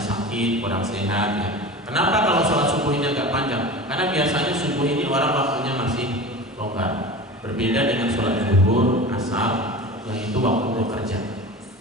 sakit, kurang sehat ya. Kenapa kalau sholat subuh ini agak panjang? Karena biasanya subuh ini orang waktunya masih longgar. Berbeda dengan sholat zuhur, asar, yang itu waktu bekerja.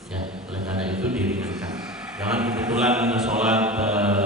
Ya, oleh karena itu diringankan. Jangan kebetulan sholat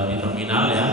di terminal ya,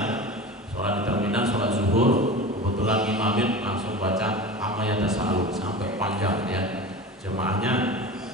sholat di terminal, sholat zuhur, kebetulan imamin langsung baca amayat tasalud sampai panjang ya. Jemaahnya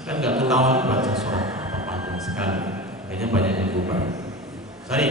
kan nggak ketahuan baca sholat apa panjang sekali. Kayaknya banyak yang bubar. Sorry,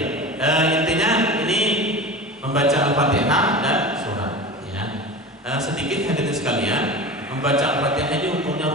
intinya ini membaca Al-Fatihah dan surat. Ya. Sedikit hadirin sekalian, membaca Al-Fatihah ini hukumnya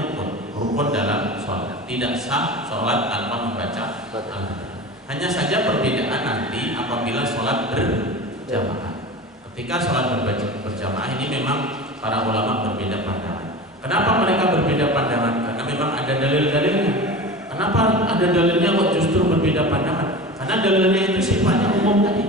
rukun dalam sholat. Tidak sah sholat tanpa membaca Al-Fatihah. Hanya saja perbedaan nanti apabila sholat berjamaah. Ketika sholat berjamaah ini memang para ulama berbeda pandangan. Kenapa mereka berbeda pandangan? Karena memang ada dalil-dalilnya. Kenapa ada dalilnya kok justru berbeda pandangan? Karena dalilnya itu sifatnya umum tadi.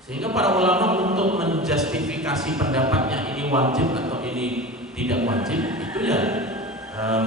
Sehingga para ulama untuk menjustifikasi pendapatnya ini wajib atau ini tidak wajib, itu ya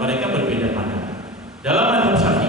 mereka berbeda pandangan. Dalam mazhab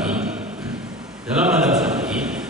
Syafi'i,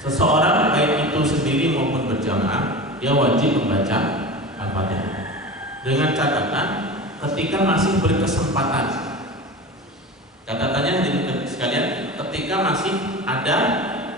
seseorang baik itu sendiri maupun berjamaah, dia wajib membaca Al-Fatihah. Dengan catatan ketika masih berkesempatan. Catatannya sekalian, ketika masih ada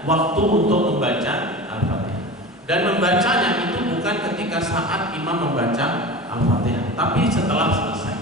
waktu untuk membaca Al-Fatihah. Dan membacanya itu bukan ketika saat imam membaca Al-Fatihah, tapi setelah selesai.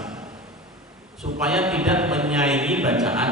Supaya tidak menyaingi bacaan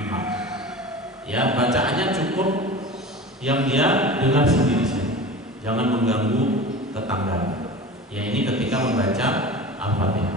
imam. Ya, bacaannya cukup yang dia dengar sendiri saja. Jangan mengganggu tetangga. Ya, ini ketika membaca Al-Fatihah.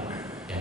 Ya.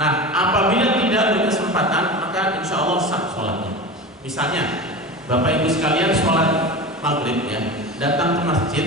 Nah, apabila tidak berkesempatan, maka insya Allah sah sholatnya. Misalnya, Bapak Ibu sekalian sholat maghrib ya, datang ke masjid,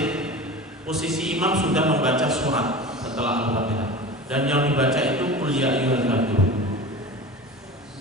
posisi imam sudah membaca surat setelah Al-Fatihah, dan yang dibaca itu Qul ya ayyuhal kafirun.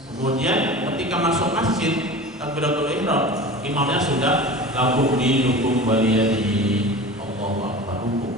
Kemudian ketika masuk masjid, takbiratul ihram, imamnya sudah labuh di hukum waliyadi Allahu akbar hukum.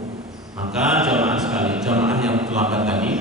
Maka jamaah sekali, jamaah yang terlambat tadi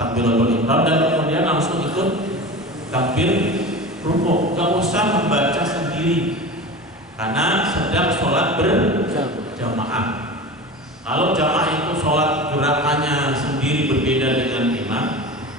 takbiratul ihram dan kemudian langsung ikut takbir rukuk, gak usah membaca sendiri karena sedang sholat berjamaah. Kalau jamaah itu sholat gerakannya sendiri berbeda dengan imam,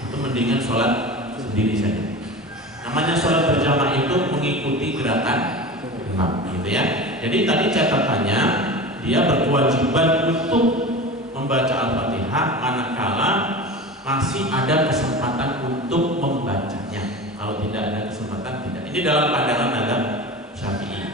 itu mendingan sholat sendiri saja. Namanya sholat berjamaah itu mengikuti gerakan imam, gitu ya. Jadi tadi catatannya dia berkewajiban untuk membaca Al-Fatihah manakala masih ada kesempatan untuk membacanya. Kalau tidak ada kesempatan, tidak. Ini dalam pandangan mazhab Syafi'i.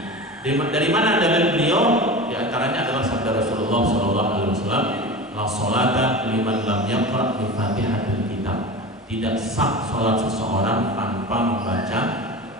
Dari mana dalil beliau? Di antaranya adalah sabda Rasulullah SAW, la sholata liman lam yaqra bi Fatihatil kitab. Tidak sah sholat seseorang tanpa membaca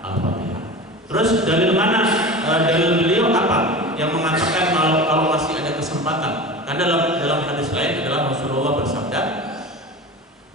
Al-Fatihah. Terus dalil mana? Dalil beliau apa? Yang mengatakan kalau masih ada kesempatan. Karena dalam hadis lain adalah Rasulullah bersabda,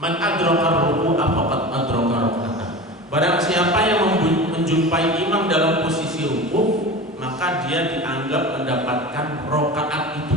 man adraka ruku'a faqad adraka rak'atan. Barang siapa yang menjumpai imam dalam posisi ruku', maka dia dianggap mendapatkan rakaat itu.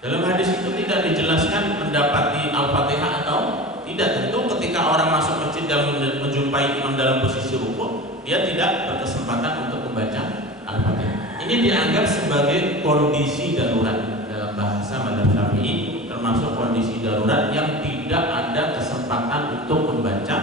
Dalam hadis itu tidak dijelaskan mendapati Al-Fatihah atau tidak. Tentu ketika orang masuk masjid dan menjumpai imam dalam posisi ruku', dia tidak berkesempatan untuk membaca Al-Fatihah. Ini dianggap sebagai kondisi darurat dalam bahasa mazhab Syafi'i, termasuk kondisi darurat yang tidak ada kesempatan untuk membaca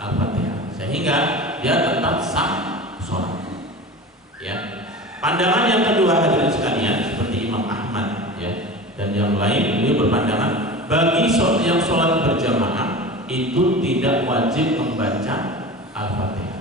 Al-Fatihah, sehingga dia tetap sah sholat. Ya. Pandangan yang kedua hadirin sekalian seperti Imam Ahmad ya dan yang lain, ini berpandangan bagi yang sholat berjamaah itu tidak wajib membaca Al-Fatihah.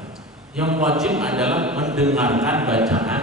Yang wajib adalah mendengarkan bacaan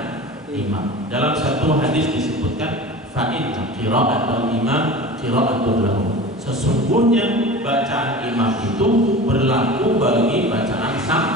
imam. Dalam satu hadis disebutkan fa'inna qira'atul imam qira'atul lahu. Sesungguhnya bacaan imam itu berlaku bagi bacaan sang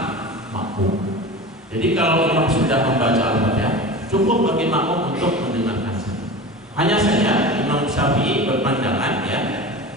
makmum. Jadi kalau imam sudah membaca Al-Fatihah, cukup bagi makmum untuk mendengarkan saja. Hanya saja Imam Syafi'i berpandangan ya,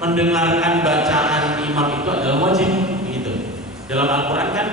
mendengarkan bacaan imam itu adalah wajib. Begitu. Dalam Al-Quran kan,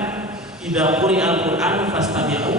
idza quri'al Qur'anu fastami'u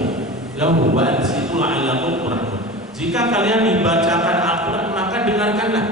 lahu wa ansitu la'allakum turhamun. jika kalian dibacakan Al-Quran maka dengarkanlah.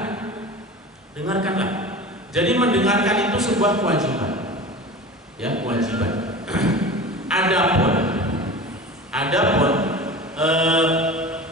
Dengarkanlah. Jadi mendengarkan itu sebuah kewajiban. Ya, kewajiban. Adapun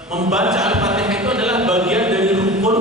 membaca Al-Fatihah itu adalah bagian dari rukun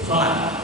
sholat.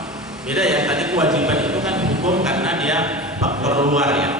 Beda ya, tadi kewajiban itu kan hukum karena dia faktor luar ya.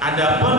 Adapun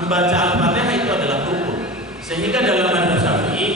membaca Al-Fatihah itu adalah rukun. Sehingga dalam mazhab Syafi'i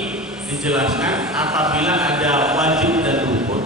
dijelaskan apabila ada wajib dan rukun.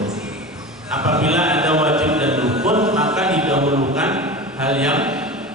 Apabila ada wajib dan rukun maka didahulukan hal yang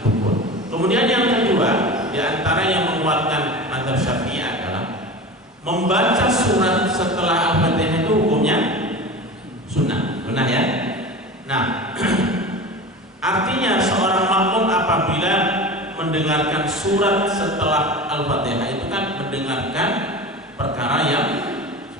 rukun. Kemudian yang kedua, di antara yang menguatkan mazhab Syafi'i adalah membaca surat setelah Al-Fatihah itu hukumnya sunnah. Benar ya? Nah, artinya seorang makmum apabila mendengarkan surat setelah Al-Fatihah itu kan mendengarkan perkara yang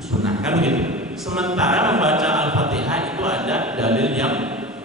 sunnah, kan begitu. Sementara membaca Al-Fatihah itu ada dalil yang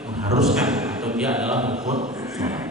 mengharuskan atau dia adalah rukun sholat.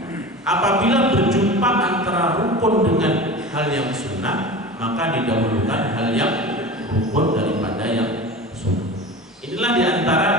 Apabila berjumpa antara rukun dengan hal yang sunnah, maka didahulukan hal yang rukun daripada yang sunnah. Inilah diantara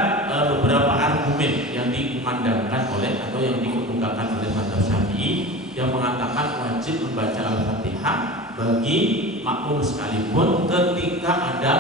beberapa argumen yang dikumandangkan oleh atau yang dikemukakan oleh mazhab Syafi'i yang mengatakan wajib membaca Al-Fatihah bagi makmum sekalipun ketika ada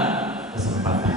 kesempatan.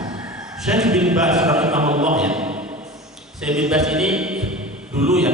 Syekh bin Baz rahimahullah ya. Syekh bin Baz ini dulu ya,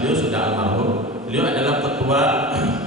beliau sudah almarhum. Beliau adalah ketua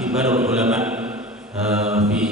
Kibarul Ulama di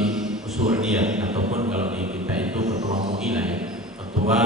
Saudi ataupun kalau di kita itu ketua MUI lah ya. Ketua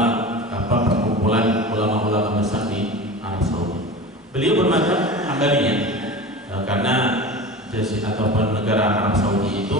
perkumpulan ulama-ulama besar di Arab Saudi. Beliau bermadzhab Hambali ya. Karena ataupun negara Arab Saudi itu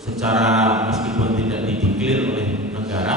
secara meskipun tidak dideklir oleh negara,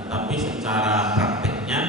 tetapi secara prakteknya,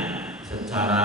secara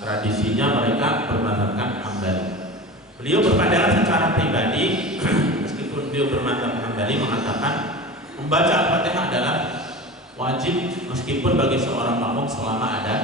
tradisinya mereka bermadzhabkan Hambali. Beliau berpandangan secara pribadi, meskipun beliau bermadzhab Hambali, mengatakan membaca Al-Fatihah adalah wajib meskipun bagi seorang makmum selama ada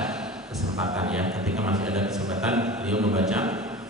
kesempatan ya. Ketika masih ada kesempatan beliau membaca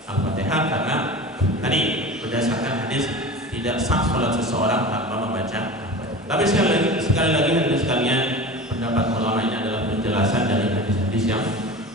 Al-Fatihah karena tadi berdasarkan hadis tidak sah sholat seseorang tanpa membaca Al-Fatihah. Tapi sekali lagi hadirin sekalian, pendapat ulama ini adalah penjelasan dari hadis-hadis yang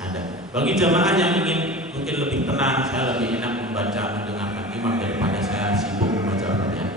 ada. Bagi jamaah yang ingin mungkin lebih tenang, saya lebih enak membaca mendengarkan imam daripada saya sibuk membaca Al-Fatihah.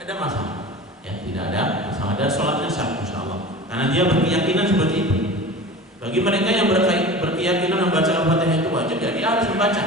Ada masalah? Ya, tidak ada masalah. Dan sholatnya sah insyaallah. Karena dia berkeyakinan seperti itu. Bagi mereka yang berkeyakinan membaca Al-Fatihah itu wajib, ya dia harus membaca.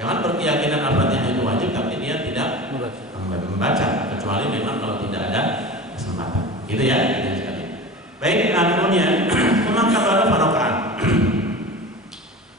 Jangan berkeyakinan Al-Fatihah itu wajib tapi dia tidak membaca, kecuali memang kalau tidak ada kesempatan. Gitu ya. Baik, kemudian memang kabar farokaan.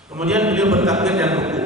Kemudian beliau bertakbir dan ruku.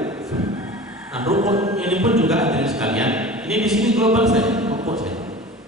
Nah, ruku ini pun juga hadirin sekalian. Ini di sini global saja, ruku saja.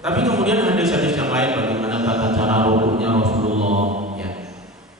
Tapi kemudian hadis-hadis yang lain bagaimana tata cara rukunya Rasulullah ya.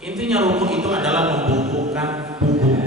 Intinya ruku itu adalah membungkukkan punggung.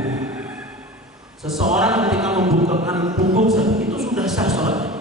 Seseorang ketika membungkukkan punggung itu sudah sah sholatnya.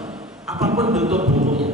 Apapun bentuk bungkuknya.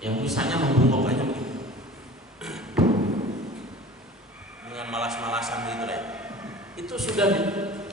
Yang misalnya membungkukkannya begitu. Dengan malas-malasan gitu ya. Itu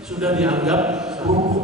sudah dianggap ruku.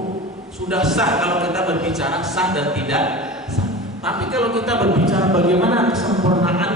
Sudah sah kalau kita berbicara sah dan tidak sah. Tapi kalau kita berbicara bagaimana kesempurnaan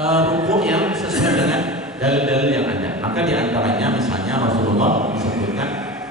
ruku yang sesuai dengan dalil-dalil yang ada, maka diantaranya misalnya Rasulullah disebutkan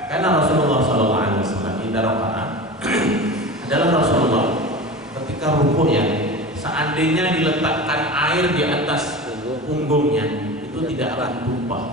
karena Rasulullah SAW idza raka'a adalah Rasulullah ketika ruku ya, seandainya diletakkan air di atas punggungnya itu tidak akan tumpah.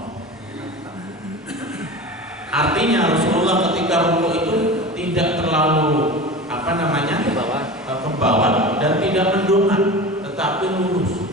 Artinya Rasulullah ketika ruku itu tidak terlalu ke bawah dan tidak mendongak, tetapi lurus.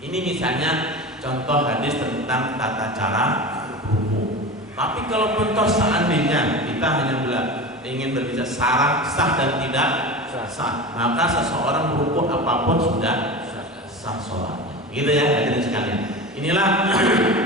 Ini misalnya contoh hadis tentang tata cara ruku. Tapi kalau contoh seandainya kita hanya ingin berbicara sah dan tidak sah, maka seseorang ruku apapun sudah sah sholatnya. Gitu ya hadirin sekalian. Inilah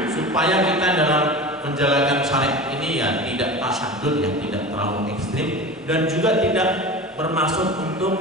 supaya kita dalam menjalankan syariat ini ya tidak tasyadud, yang tidak terlalu ekstrim dan juga tidak bermaksud untuk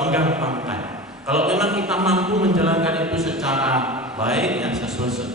menggampangkan. Kalau memang kita mampu menjalankan itu secara baik ya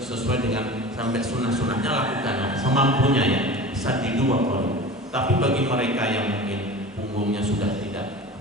sesuai dengan sampai sunnah-sunnahnya, lakukanlah semampunya ya, bisa di dua kali. Tapi bagi mereka yang mungkin punggungnya sudah tidak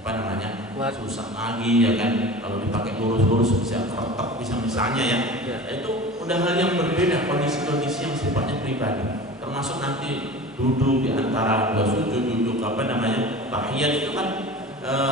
susah lagi ya kan, kalau dipakai lurus-lurus bisa kertok, bisa misalnya ya. Itu udah hal yang berbeda, kondisi-kondisi yang sifatnya pribadi, termasuk nanti duduk di antara dua sujud, duduk tahiyat itu kan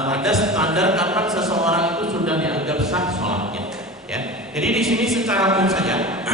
ada standar kapan seseorang itu sudah dianggap sah sholatnya ya. Jadi di sini secara umum saja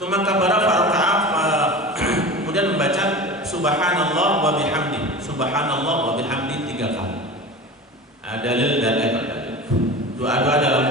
tsumma kabbara faraka'a, kemudian membaca subhanallah wa bihamdi, subhanallah wa bihamdi 3 kali. Dalil dan doa-doa dalam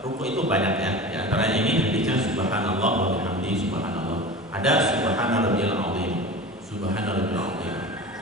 ruku itu banyak ya. Di antaranya ini hadisnya subhanallah wa bihamdi, subhanallah. Ada subhana rabbiyal azim, subhana rabbiyal azim.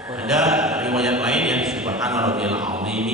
Ada riwayat lain yang subhana rabbiyal azim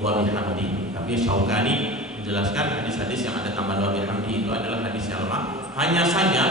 wa bihamdi. Tapi Syaukani menjelaskan hadis-hadis yang ada tambahan wa bihamdi itu adalah hadis yang lemah. Hanya saja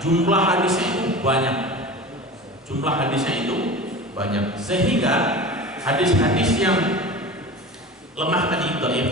jumlah hadisnya itu banyak. Jumlah hadisnya itu banyak sehingga hadis-hadis yang lemah tadi itu ya,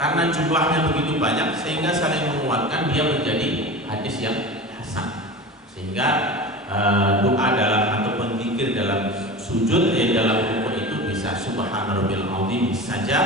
karena jumlahnya begitu banyak sehingga saling menguatkan dia menjadi hadis yang hasan. Sehingga doa dalam ataupun zikir dalam sujud dalam rukuk itu bisa subhana rabbil azim saja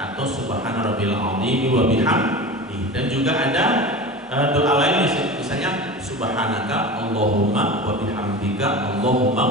atau subhana rabbil azim wa bihamdi. Dan juga ada doa lain misalnya subhanaka Allahumma wa bihamdika Allahumma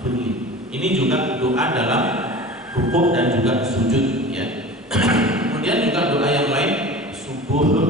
firli. Ini juga doa dalam rukuk dan juga sujud ya. Kemudian juga doa yang lain subuhun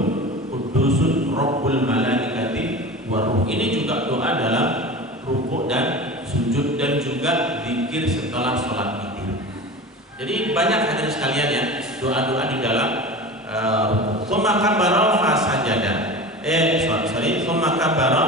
qudusun rabbul malaikati waruh. Ini juga doa dalam rukuk dan sujud dan juga zikir setelah sholat witir. Jadi banyak hadirin sekalian ya doa-doa di dalam rukuk. Tsumma kabbara fa sajada. Tsumma kabbara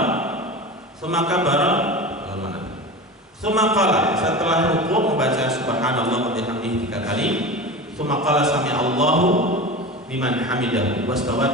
Tsumma qala, setelah rukuk membaca subhanallah wa bihamdihi 3 kali. Tsumma qala sami Allahu liman hamidahu wastawat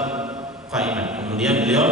qa'iman. Kemudian beliau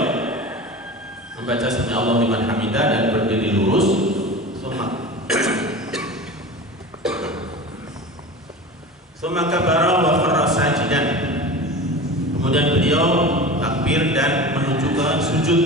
membaca sami Allahu liman hamidah dan berdiri lurus. Tsumma kabbara wa kharra sajidan. Kemudian beliau takbir dan menuju ke sujud.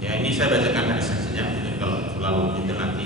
Ya, ini saya bacakan hadisnya saja. Mungkin kalau selalu itu nanti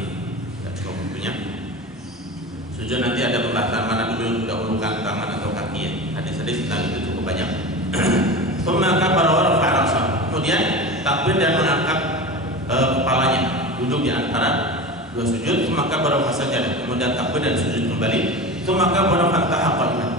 sujud nanti ada pembahasan mana dulu dahulukan tangan atau kaki ya. Hadis-hadis tentang itu cukup banyak. Tsumma kabbara wa rafa'a ra'sahu. Kemudian takbir dan mengangkat kepalanya, duduk di antara dua sujud. Tsumma kabbara wa sajada. Kemudian takbir dan sujud kembali. Tsumma kabbara fantaha qa'iman.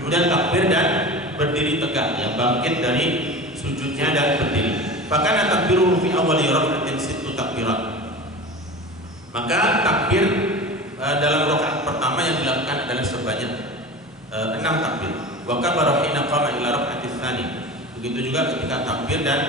Kemudian takbir dan berdiri tegak ya, bangkit dari sujudnya dan berdiri. Bahkan takbiru fi awwali rak'atin 6 takbirat. Maka takbir dalam rakaat pertama yang dilakukan adalah sebanyak 6 takbir. Wa kabbara hina qama ila rak'atis tsani. Begitu juga ketika takbir dan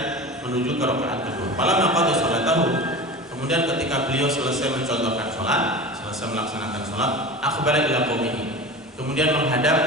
menuju ke rakaat kedua. Falamma qada salatahu, kemudian ketika beliau selesai mencontohkan salat, selesai melaksanakan salat, akhbara ila qaumihi. Kemudian menghadap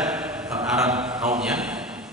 ke arah kaumnya,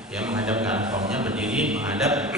ya menghadap ke arah kaumnya, berdiri menghadap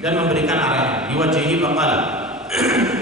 dan memberikan arahan. Diwajihi faqala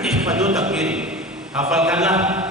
ihfadu takbiri. Hafalkanlah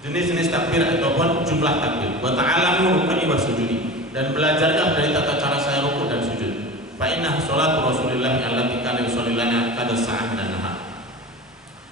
jenis-jenis takbir ataupun jumlah takbir. Wa ta'alamu ruku'i wa sujudi, dan belajarlah dari tata cara saya rukuk dan sujud. Fa inna sholatu Rasulillah allati kana yusalli lana qad sa'ah dan nahar.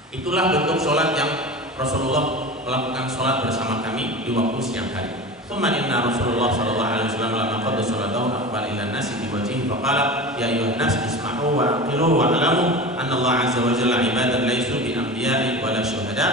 Itulah bentuk sholat yang Rasulullah melakukan sholat bersama kami di waktu siang hari. Tsumma inna Rasulullah sallallahu alaihi wasallam lamma qada salatahu aqbala ila an-nasi bi wajhihi faqala ya ayyuhan nas isma'u wa aqilu wa alamu anna Allah azza wa jalla ibadan laysu bi anbiya'i wa la syuhada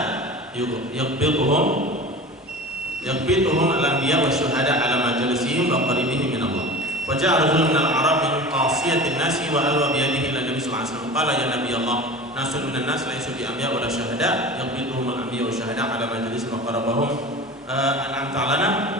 yaghbituhum al-anbiya wa syuhada ala majalisihim wa qaribihim min Allah. Wa ja'a rajulun min al-a'rab min qasiyati an-nasi wa alwa bi yadihi ila Nabi sallallahu alaihi wasallam qala ya nabiy Allah nasun min an-nas laysu bi anbiya wa la syuhada yaghbituhum al-anbiya wa syuhada ala majalisihim wa qarabahum an'amta lana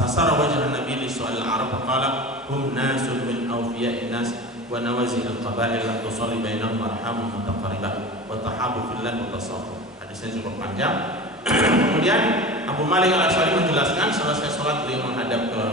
fasara wajha an-nabi li su'al al-arab qala hum nasun min awfiya'in nas wa nawazi al-qaba'il la tusalli bainahum arhamun mutaqarribah wa tahabu fillah wa tasawwuf. Hadisnya cukup panjang. Kemudian Abu Malik Al-Asy'ari menjelaskan selesai sholat beliau menghadap ke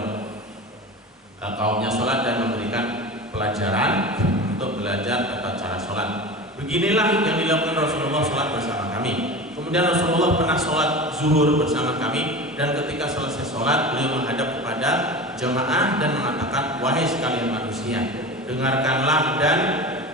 kaumnya sholat dan memberikan pelajaran untuk belajar tata cara sholat. Beginilah yang dilakukan Rasulullah sholat bersama kami. Kemudian Rasulullah pernah sholat zuhur bersama kami, dan ketika selesai sholat beliau menghadap kepada jamaah dan mengatakan, wahai sekalian manusia, dengarkanlah dan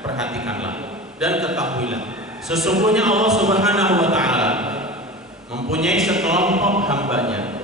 perhatikanlah dan ketahuilah Sesungguhnya Allah Subhanahu wa taala mempunyai sekelompok hambanya.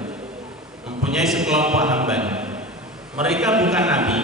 Mereka bukan nabi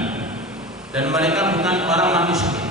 dan mereka bukan orang mati syahid.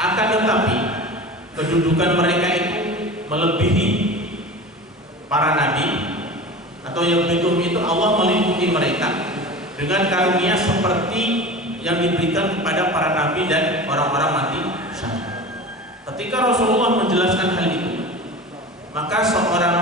Akan tetapi kedudukan mereka itu melebihi para nabi, atau yang betul itu Allah melindungi mereka dengan karunia seperti yang diberikan kepada para nabi dan orang-orang mati syahid. Ketika Rasulullah menjelaskan hal itu, maka seorang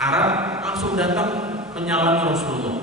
Arab langsung datang menyalami Rasulullah.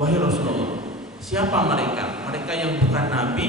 Wahai Rasulullah, siapa mereka? Mereka yang bukan nabi,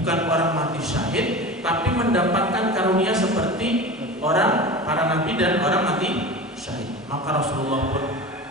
bukan orang mati syahid, tapi mendapatkan karunia seperti para nabi dan orang mati syahid. Maka Rasulullah pun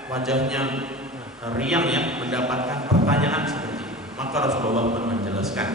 wajahnya riang ya mendapatkan pertanyaan seperti itu. Maka Rasulullah pun menjelaskan,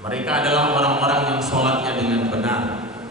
mereka adalah orang-orang yang sholatnya dengan benar.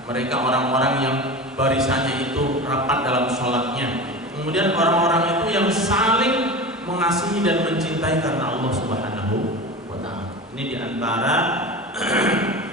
Mereka orang-orang yang barisannya itu rapat dalam sholatnya. Kemudian orang-orang itu yang saling mengasihi dan mencintai karena Allah Subhanahu wa ta'ala. Ini diantara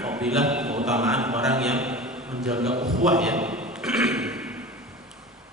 fadilah keutamaan orang yang menjaga ukhuwah ya,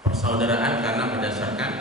persaudaraan karena berdasarkan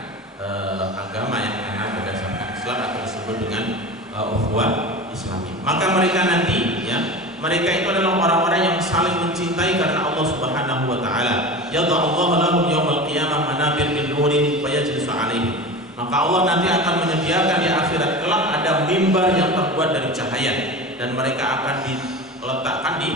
agama ya, karena berdasarkan Islam atau disebut dengan ukhuwah Islami. Maka mereka nanti ya, mereka itu adalah orang-orang yang saling mencintai karena Allah Subhanahu wa taala. Yadh'allahu lahum yaumil qiyamah manabir min nurin fayajlisu 'alaihi. Maka Allah nanti akan menyediakan di akhirat kelak ada mimbar yang terbuat dari cahaya, dan mereka akan diletakkan di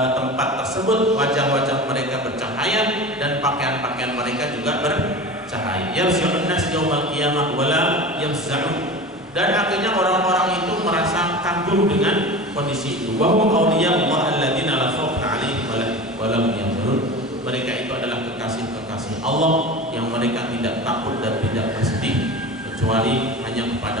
tempat tersebut. Wajah-wajah mereka bercahaya dan pakaian-pakaian mereka juga bercahaya. Yamsya'un nas yaumal qiyamah wala yamsa'un. Dan akhirnya orang-orang itu merasa kagum dengan kondisi itu. Wa hum awliya'ullah alladziina la khaufun 'alaihim wa la hum yahzanun. Mereka itu adalah kekasih-kekasih Allah yang mereka tidak takut dan tidak bersedih kecuali hanya kepada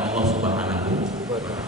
Allah Subhanahu wa ta'ala.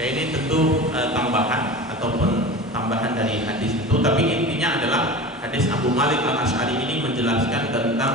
Ya, ini tentu tambahan ataupun tambahan dari hadis itu, tapi intinya adalah hadis Abu Malik Al-Asy'ari ini menjelaskan tentang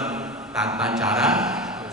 tata cara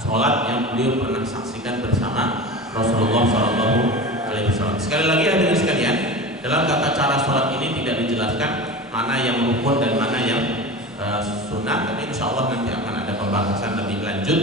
sholat yang beliau pernah saksikan bersama Rasulullah SAW. Sekali lagi hadirin sekalian, dalam tata cara sholat ini tidak dijelaskan mana yang rukun dan mana yang sunnah, tapi insya Allah nanti akan ada pembahasan lebih lanjut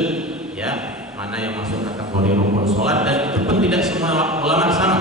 ya, mana yang masuk kategori rukun sholat. Dan itu pun tidak semua ulama sama.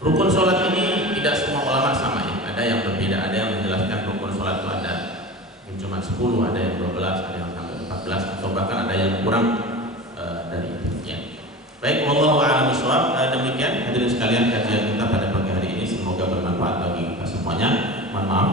Rukun sholat ini tidak semua ulama sama ya. Ada yang berbeda, ada yang menjelaskan rukun sholat itu ada yang cuma 10, ada yang 12, ada yang sampai 14, atau bahkan ada yang kurang dari itu ya. Baik, wallahu a'lam bishawab. Demikian hadirin sekalian kajian kita pada pagi hari ini, semoga bermanfaat bagi kita semuanya. Mohon maaf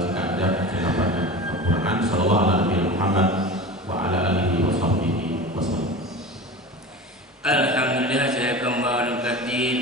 jika ada kesalahan dan kekurangan. Sallallahu alaihi Muhammad wa ala alihi washabbihi wasallam. Alhamdulillah, saya kembali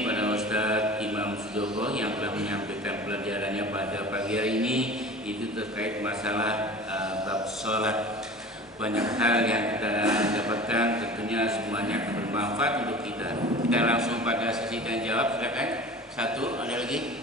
kepada Ustaz Imam Sudoko yang telah menyampaikan pelajarannya pada pagi hari ini. Itu terkait masalah bab sholat. Banyak hal yang kita dapatkan, tentunya semuanya akan bermanfaat untuk kita. Kita langsung pada sesi tanya jawab, silakan. Satu, ada lagi?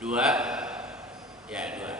Dua, ya dua.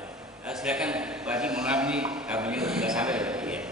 Silakan, Pak Haji, mohon maaf nih, kami sudah sampai ya.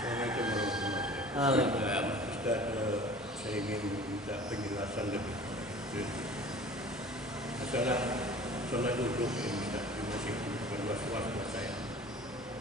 Assalamualaikum warahmatullahi wabarakatuh. Ustaz, saya ingin minta penjelasan lebih masalah sholat duduk yang masih berwas-was buat saya.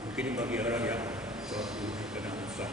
Mungkin bagi orang yang sholat duduk kena usah.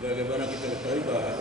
Bagaimana kita ketahui bahwa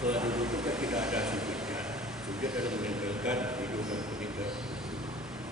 sholat duduk itu kan tidak ada sujudnya. Sujud adalah menempelkan hidup dan ketika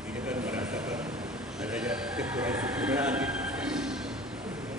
ini kan merasakan adanya kekurangan sempurnaan.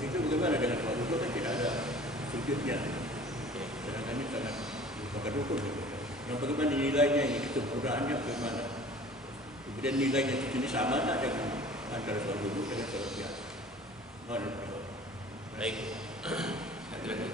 Itu bagaimana dengan sholat duduk kan tidak ada sujudnya. Sedangkan ini sangat merupakan rukun. Nah, bagaimana nilainya ini, kesempurnaannya bagaimana? Kemudian nilainya ini sama tak dengan antara sholat duduk dengan sholat biasa? Baik. Satu lagi.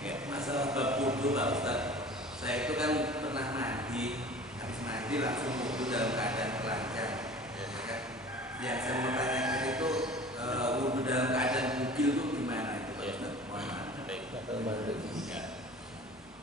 Ya, masalah bab wudu Pak Ustaz. Saya itu kan pernah mandi, habis mandi langsung wudu dalam keadaan telanjang. Ya kan? Yang saya mau tanyakan itu wudu dalam keadaan bugil itu gimana itu Pak Ustaz? Mohon maaf.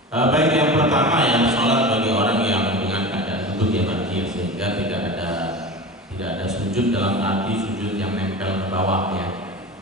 Baik, yang pertama ya, sholat bagi orang yang dengan keadaan duduk ya bagi, sehingga tidak ada sujud dalam arti sujud yang nempel ke bawah ya.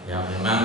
Yang memang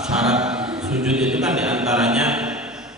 syarat sujud itu kan diantaranya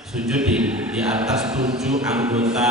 sujud di atas 7 anggota,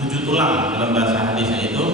7 tulang dalam bahasa hadisnya itu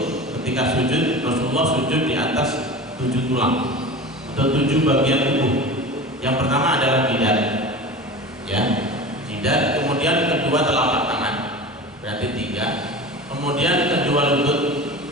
ketika sujud Rasulullah sujud di atas 7 tulang atau 7 bagian tubuh. Yang pertama adalah jidat, ya, jidat. Kemudian kedua telapak tangan, berarti 3. Kemudian kedua lutut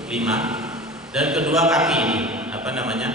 5, dan kedua kaki ini apa namanya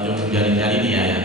ujung jari-jari ini ya,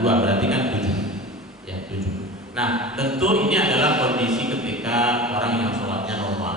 2 berarti kan 7, ya 7. Nah tentu ini adalah kondisi ketika orang yang sholatnya normal,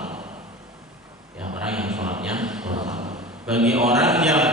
ya orang yang sholatnya normal. Bagi orang yang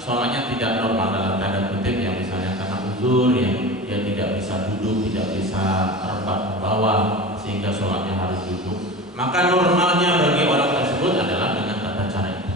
sholatnya tidak normal dalam tanda kutip, yang misalnya karena uzur, yang dia tidak bisa duduk, tidak bisa rebah ke bawah sehingga sholatnya harus duduk, maka normalnya bagi orang tersebut adalah dengan tata cara itu.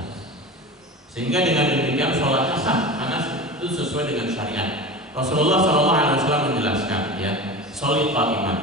Sehingga dengan demikian sholatnya sah karena itu sesuai dengan syariat. Rasulullah SAW menjelaskan, ya, sholat qa'iman,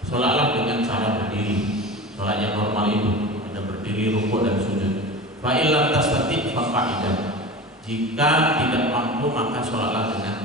sholatlah dengan cara berdiri. Sholat yang normal itu ada berdiri, rukuk dan sujud. Fa illam tastati' fa qa'idan. Jika tidak mampu maka sholatlah dengan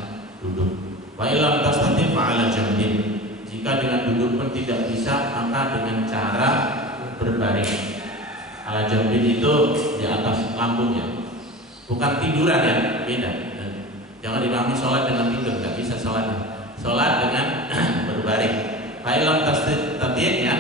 duduk. Wa illam tastati' fa 'ala jambin. Jika dengan duduk pun tidak bisa maka dengan cara berbaring. Ala jambin itu di atas lambungnya. Bukan tiduran ya, beda. Jangan dipahami sholat dengan tidur, nggak bisa sholatnya. Sholat dengan berbaring. Fa illam tastati' ya,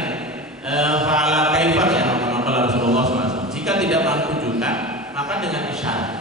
fa 'ala kaifah ya, maka Rasulullah SAW. Jika tidak mampu juga maka dengan isyarat.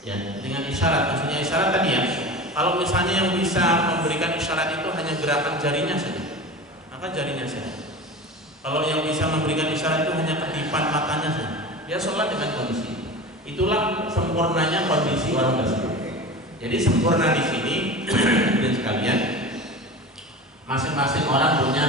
Ya, dengan isyarat, maksudnya isyarat tadi ya. Kalau misalnya yang bisa memberikan isyarat itu hanya gerakan jarinya saja, maka jarinya saja. Kalau yang bisa memberikan isyarat itu hanya kedipan matanya saja, dia sholat dengan kondisi. Itulah sempurnanya kondisi orang tersebut. Jadi sempurna di sini, dan sekalian, masing-masing orang punya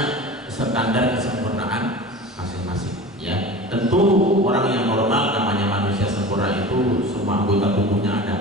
standar kesempurnaan masing-masing. Ya, tentu orang yang normal namanya manusia sempurna itu semua anggota tubuhnya ada,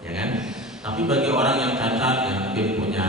ya kan? Tapi bagi orang yang cacat, yang mungkin punya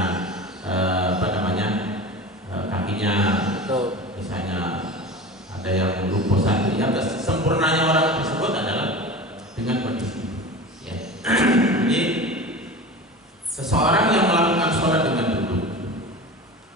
kakinya, misalnya ada yang lupus, yang sempurnanya orang tersebut adalah dengan kondisi. Ya. Jadi seseorang yang melakukan sholat dengan duduk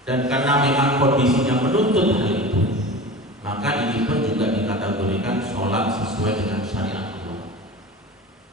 dan karena memang kondisinya menuntut hal itu, maka ini pun juga dikategorikan sholat sesuai dengan syariat Allah.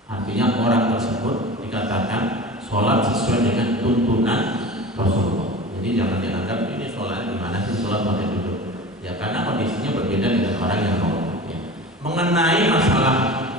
Artinya orang tersebut dikatakan sholat sesuai dengan tuntunan Rasulullah. Jadi jangan dianggap ini sholat gimana sih sholat pakai duduk. Ya karena kondisinya berbeda dengan orang yang normal. Ya. Mengenai masalah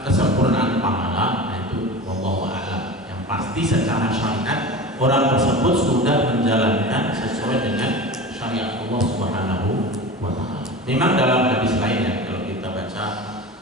kesempurnaan pahala, itu wallahu a'lam. Yang pasti secara syariat orang tersebut sudah menjalankan sesuai dengan syariat Allah Subhanahu wa ta'ala. Memang dalam hadis lainnya kalau kita baca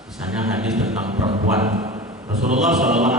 misalnya hadis tentang perempuan, Rasulullah SAW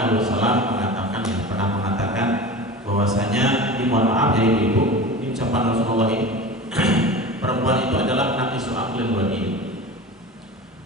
mengatakan, yang pernah mengatakan bahwasanya, mohon maaf ya ibu, ini ucapan Rasulullah ini, perempuan itu adalah naqisu aqlin wa din.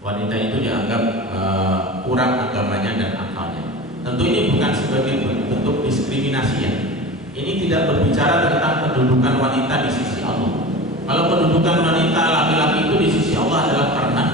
Wanita itu dianggap kurang agamanya dan akalnya. Tentu ini bukan sebagai bentuk diskriminasi ya. Ini tidak berbicara tentang kedudukan wanita di sisi Allah. Kalau kedudukan wanita laki-laki itu di sisi Allah adalah karena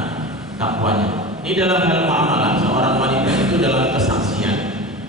takwanya. Ini dalam hal muamalah, seorang wanita itu dalam kesaksian,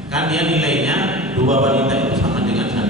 kan dia nilainya 2 wanita itu sama dengan 1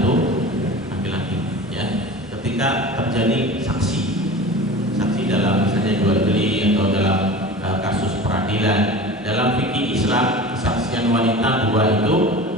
laki-laki. Ya, ketika terjadi saksi dalam misalnya jual beli atau dalam kasus peradilan, dalam fikih Islam kesaksian wanita 2 itu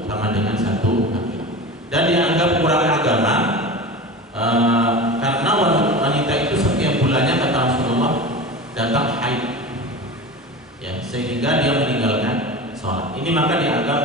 sama dengan 1 laki-laki. Dan dianggap kurang agama. Karena wanita itu setiap bulannya kata Rasulullah datang haid, ya, sehingga dia meninggalkan sholat. Ini maka dianggap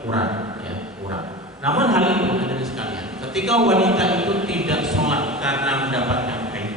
kurang, ya, kurang. Namun hal itu hadirin sekalian, ketika wanita itu tidak sholat karena mendapatkan haid,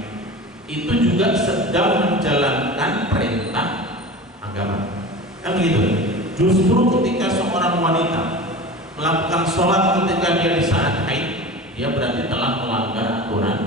itu juga sedang menjalankan perintah agama. Kan begitu? Justru ketika seorang wanita melakukan sholat ketika dia di saat haid, dia berarti telah melanggar aturan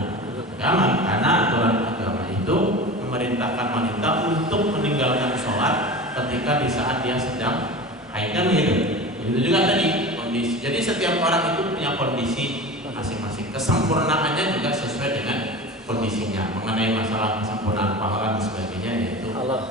agama, karena aturan agama itu memerintahkan wanita untuk meninggalkan sholat ketika di saat dia sedang haid, kan begitu. Itu juga tadi kondisi. Jadi setiap orang itu punya kondisi masing-masing. Kesempurnaannya juga sesuai dengan kondisinya. Mengenai masalah kesempurnaan pahala dan sebagainya, yaitu Allah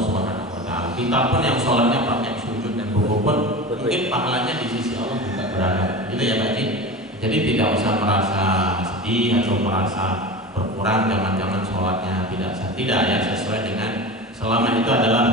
Subhanahu wa ta'ala. Kita pun yang sholatnya pakai sujud dan rukuk pun mungkin pahalanya di sisi Allah juga beragam. Gitu ya Pak Ji. Jadi tidak usah merasa sedih atau merasa berkurang, jangan-jangan sholatnya tidak sah. Tidak ya, sesuai dengan selama itu adalah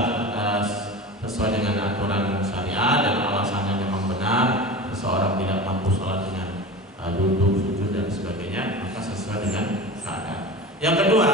sesuai dengan aturan syariat dan alasannya memang benar, seseorang tidak mampu sholat dengan duduk, sujud dan sebagainya, maka sesuai dengan keadaan. Yang kedua,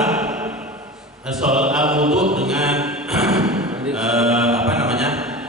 sholat wudhu dengan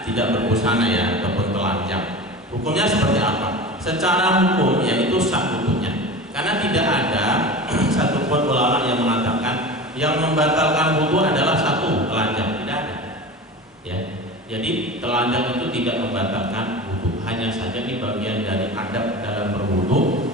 tidak berbusana ya ataupun telanjang. Hukumnya seperti apa? Secara hukum yaitu sah wudhunya, karena tidak ada satupun ulama yang mengatakan yang membatalkan wudhu adalah satu telanjang, tidak ada. Ya, jadi telanjang itu tidak membatalkan wudhu, hanya saja di bagian dari adab dalam berwudhu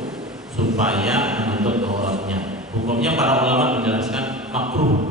supaya menutup auratnya. Hukumnya para ulama menjelaskan makruh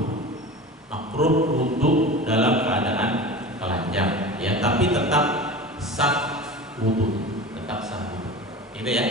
wudhu dalam keadaan telanjang, ya, tapi tetap sah wudhu, itu ya.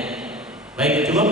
Baik, cukup.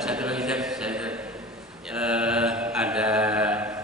Satu lagi ada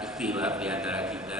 istilah di antara kita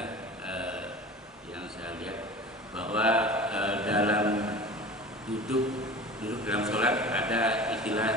yang saya lihat bahwa dalam duduk dalam sholat ada istilah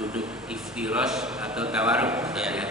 duduk iftiros atau tawaruk, ya.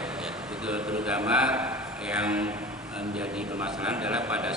Itu terutama yang menjadi permasalahan adalah pada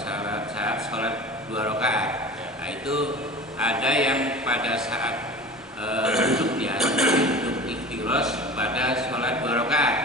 saat sholat 2 rakaat. Nah, itu ada yang pada saat duduk iftiros pada sholat 2 rakaat.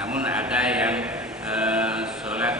Namun ada yang sholat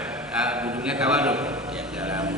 duduknya tawaruk dalam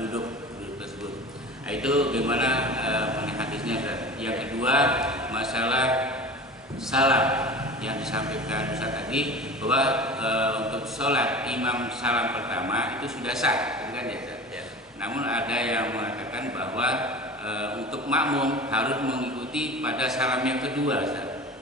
duduk tersebut. Nah, itu gimana hadisnya? Yang kedua, masalah salam yang disampaikan Ustaz tadi bahwa untuk sholat imam salam pertama itu sudah sah, kan ya? Namun ada yang mengatakan bahwa untuk makmum harus mengikuti pada salam yang kedua, Ustaz.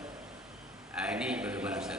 Nah, ini bagaimana, Ustaz?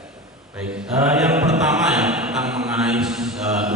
Baik, yang pertama ya tentang mengenai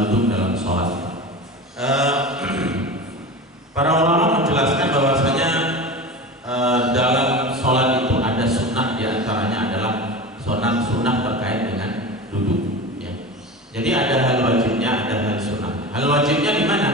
duduk dalam sholat. Para ulama menjelaskan bahwasanya dalam sholat itu ada sunnah, diantaranya adalah sunnah terkait dengan duduk. Ya. Jadi ada hal wajibnya, ada hal sunnah. Hal wajibnya di mana?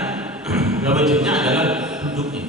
Hal wajibnya adalah duduknya.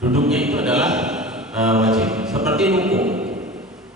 Duduknya itu adalah wajib. Seperti ruku.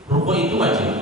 Ruku itu wajib.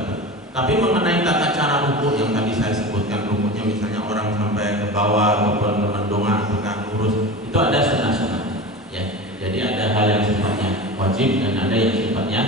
Tapi mengenai tata cara ruku yang tadi saya sebutkan, rukunya misalnya orang sampai ke bawah ataupun mendongak, tegak lurus, itu ada sunnah-sunnah. Ya. Jadi ada hal yang sifatnya wajib dan ada yang sifatnya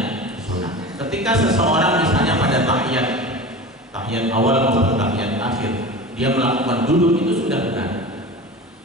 sunnah. Ketika seseorang misalnya pada tahiyat awal maupun tahiyat akhir, dia melakukan duduk, itu sudah benar.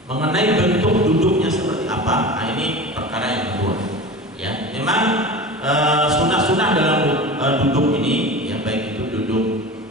Mengenai bentuk duduknya seperti apa, nah ini perkara yang kedua. Ya, memang sunnah-sunnah dalam duduk ini, ya baik itu duduk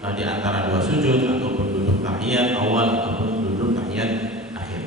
di antara 2 sujud ataupun duduk tahiyat awal ataupun duduk tahiyat akhir.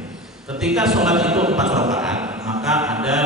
Ketika sholat itu 4 rakaat, maka ada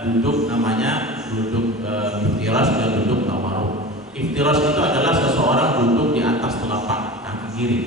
duduk namanya duduk iftiras dan duduk tawarruk. Iftiras itu adalah seseorang duduk di atas telapak kaki kiri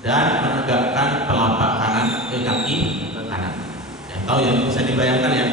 dan menegakkan telapak kanan kaki kanan. Yang tahu ya, bisa dibayangkan ya,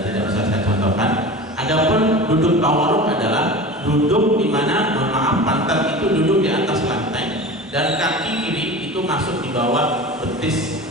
tidak usah saya contohkan. Adapun duduk tawarruk adalah duduk di mana, pantat itu duduk di atas lantai dan kaki kiri itu masuk di bawah betis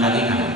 kaki kanan.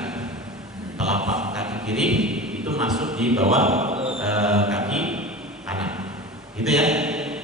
Telapak kaki kiri itu masuk di bawah kaki kanan. Gitu ya.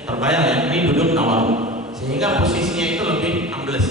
Terbayang ya, ini duduk tawarruk. Sehingga posisinya itu lebih ambles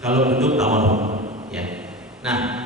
kalau duduk tawarruk, ya. Nah,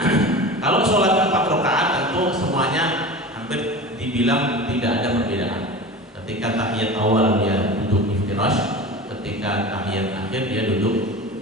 kalau sholat 4 rakaat tentu semuanya hampir dibilang tidak ada perbedaan. Ketika tahiyat awal dia duduk iftirash, ketika tahiyat akhir dia duduk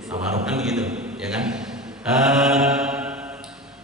tawarruk, kan begitu, ya kan?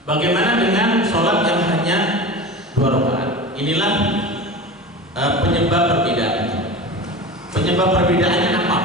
Bagaimana dengan sholat yang hanya 2 rakaat? Inilah penyebab perbedaannya. Penyebab perbedaannya apa?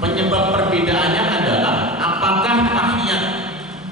Penyebab perbedaannya adalah apakah tahiyat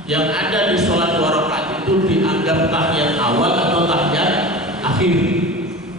yang ada di sholat 2 rakaat itu dianggap tahiyat awal atau tahiyat akhir.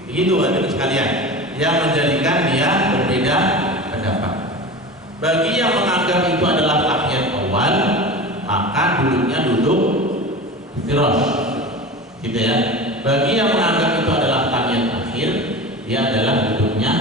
Begitu hadirin sekalian, yang menjadikan dia berbeda pendapat. Bagi yang menganggap itu adalah tahiyat awal, maka duduknya duduk iftirosh, gitu ya. Bagi yang menganggap itu adalah tahiyat akhir, dia adalah duduknya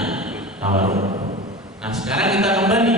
tawarruk. Nah, sekarang kita kembali,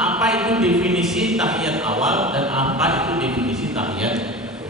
apa itu definisi tahiyat awal dan apa itu definisi tahiyat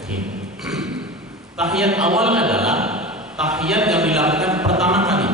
akhir? Tahiyat awal adalah tahiyat yang dilakukan pertama kali.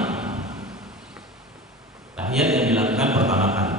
Tahiyat yang dilakukan pertama kali.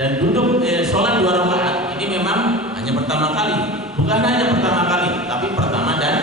Dan duduk sholat 2 rakaat ini memang hanya pertama kali, bukan hanya pertama kali, tapi pertama dan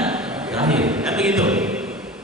terakhir. Kan begitu.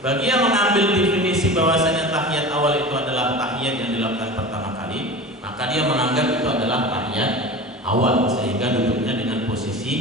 Bagi yang mengambil definisi bahwasanya tahiyat awal itu adalah tahiyat yang dilakukan pertama kali, maka dia menganggap itu adalah tahiyat awal, sehingga duduknya dengan posisi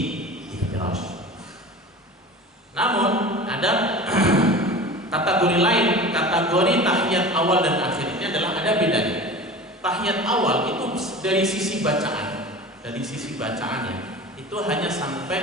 iftirash. Namun ada kategori lain, kategori tahiyat awal dan akhir ini adalah ada bedanya. Tahiyat awal itu dari sisi bacaan, dari sisi bacaannya itu hanya sampai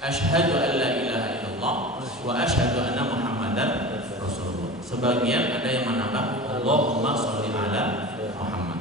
asyhadu an la ilaha illallah wa asyhadu anna muhammadar rasulullah. Sebagian ada yang menambah Allahumma sholli ala Muhammad.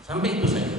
Sampai itu saja.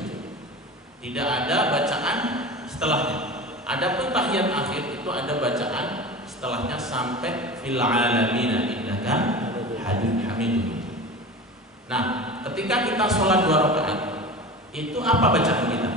Tidak ada bacaan setelahnya. Adapun tahiyat akhir itu ada bacaan setelahnya sampai fil alamin innaka hamidun. Nah, ketika kita sholat 2 rakaat, itu apa bacaan kita?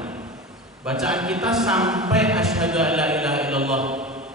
Bacaan kita sampai asyhadu an la ilaha illallah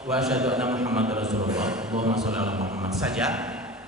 wa asyhadu anna muhammadar rasulullah, Allahumma sholli ala Muhammad saja,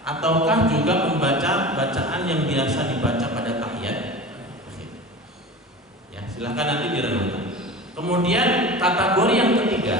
ataukah juga membaca bacaan yang biasa dibaca pada tahiyat akhir? Ya, silahkan nanti direnungkan. Kemudian kategori yang ketiga,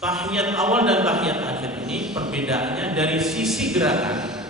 tahiyat awal dan tahiyat akhir ini perbedaannya dari sisi gerakan.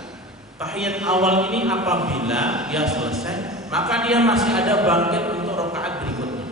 Tahiyat awal ini apabila dia selesai, maka dia masih ada bangkit untuk rakaat berikutnya.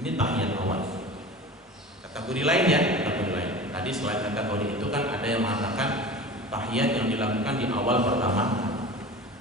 Ini tahiyat awal. Kategori lain ya, kategori lain. Tadi selain kategori itu kan ada yang mengatakan tahiyat yang dilakukan di awal pertama.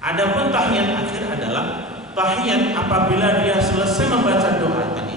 Adapun tahiyat akhir adalah tahiyat apabila dia selesai membaca doa tadi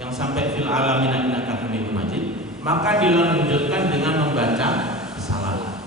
yang sampai fil alamin innaka hamidum majid, maka dilanjutkan dengan membaca salam.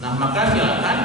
Nah, maka silakan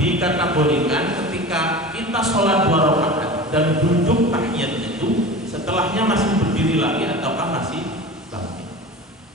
dikategorikan ketika kita sholat 2 rakaat dan duduk tahiyat itu setelahnya masih berdiri lagi ataukah masih bangkit.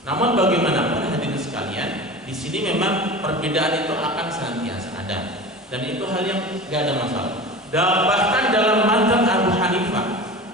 Namun bagaimanapun hadirin sekalian, di sini memang perbedaan itu akan senantiasa ada dan itu hal yang tidak ada masalah. Dan bahkan dalam mazhab Abu Hanifah,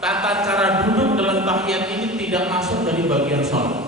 tata cara duduk dalam tahiyat ini tidak masuk dari bagian sholat.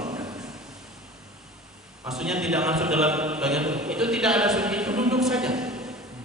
Maksudnya tidak masuk dalam bagian itu, tidak ada sunni, itu duduk saja.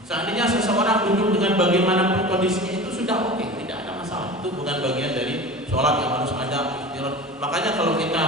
Seandainya seseorang duduk dengan bagaimanapun kondisinya itu sudah oke, tidak ada masalah. Itu bukan bagian dari sholat yang harus ada. Makanya kalau kita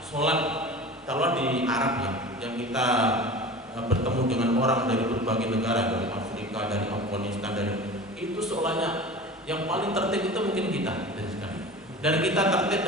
sholat, kalau di Arab ya, yang kita bertemu dengan orang dari berbagai negara, dari Afrika, dari Afghanistan, dari itu sholatnya yang paling tertib itu mungkin kita dari sekali. Dan kita tertib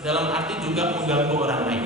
dalam arti juga mengganggu orang lain.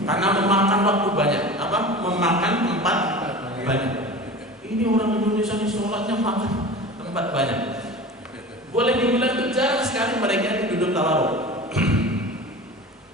Karena memakan waktu banyak, memakan tempat banyak. Ini orang Indonesia ini sholatnya makan tempat banyak. Boleh dibilang itu jarang sekali mereka itu duduk tawaruk.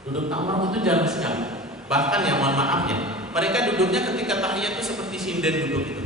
Duduk tawaruk itu jarang sekali. Bahkan ya mohon maaf ya, mereka duduknya ketika tahiyat itu seperti sinden duduk itu,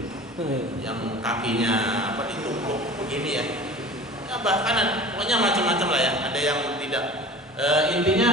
yang kakinya ditumpuk begini ya. Ya bahkan pokoknya macam-macam lah ya. Ada yang tidak. Intinya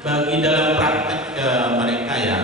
bagi dalam praktek mereka ya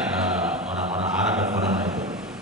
orang-orang Arab dan orang lain,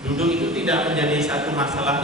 duduk itu tidak menjadi satu masalah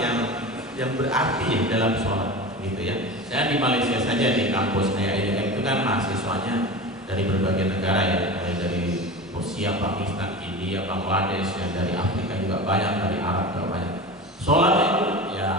yang berarti ya dalam sholat gitu ya. Saya di Malaysia saja di kampus saya itu kan mahasiswanya dari berbagai negara ya, dari Rusia, Pakistan, India, Bangladesh ya, dari Afrika juga banyak, dari Arab juga banyak. Sholat itu ya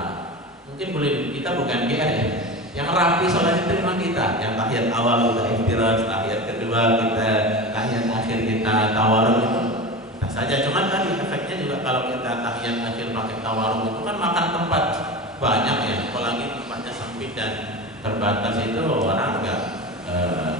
mungkin boleh kita bukan GR ya. Yang rapi sholat itu memang kita, yang tahiyat awal kita iftirash, tahiyat kedua kita, tahiyat akhir kita tawaruk itu kita saja. Cuman tadi efeknya juga kalau kita tahiyat akhir pakai tawaruk itu kan makan tempat banyak ya, apalagi tempatnya sempit dan terbatas itu orang nggak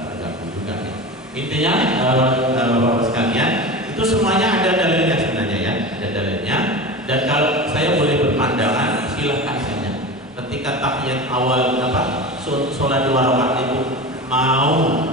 terganggu juga ya. Intinya Bapak sekalian, itu semuanya ada dalilnya sebenarnya ya, ada dalilnya. Dan kalau saya boleh berpandangan, silahkan saja. Ketika tahiyat awal sholat 2 rakaat itu mau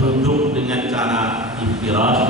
duduk dengan cara iftirash,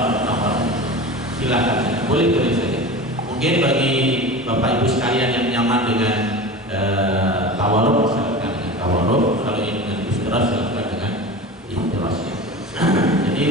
silakan, boleh saja. Mungkin bagi bapak ibu sekalian yang nyaman dengan tawarruk, silakan dengan tawarruk. Kalau ini dengan iftirash, silakan dengan iftirash. Jadi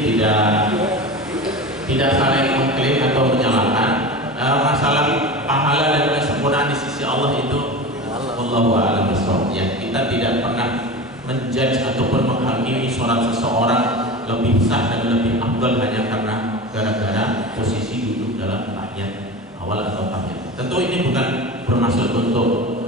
tidak saling mengklaim atau menyalahkan. Masalah pahala dan kesempurnaan di sisi Allah itu wallahu a'lam bishawab ya. Kita tidak pernah menjudge ataupun menghakimi sholat seseorang lebih sah dan lebih afdal hanya karena gara-gara posisi duduk dalam tahiyat awal atau tahiyat. Tentu ini bukan bermaksud untuk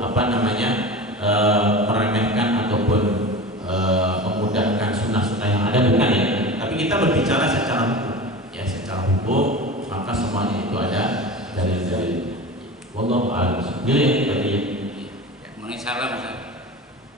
meremehkan ataupun memudahkan Gitu ya tadi ya. Ya, mengenai salam Ustaz.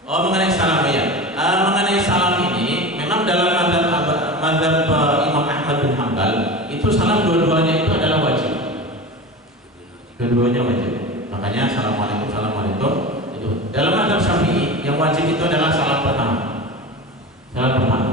Oh, mengenai salam ya. Mengenai salam ini memang dalam mazhab Imam Ahmad bin Hanbal itu salam dua-duanya itu adalah wajib. Dua-duanya wajib. Makanya assalamualaikum itu. Dalam mazhab Syafi'i yang wajib itu adalah salam pertama. Salam pertama.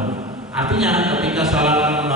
Artinya ketika salam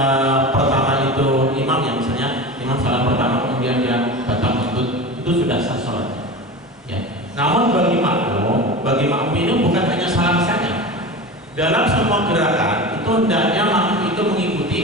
pertama itu imam ya misalnya imam salam pertama kemudian dia datang itu sudah sah salat. Ya. Namun bagi makmum ini bukan hanya salam saja. Dalam semua gerakan itu hendaknya makmum itu mengikuti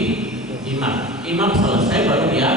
imam. Imam selesai baru dia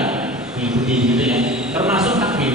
mengikuti gitu ya. Termasuk takbir.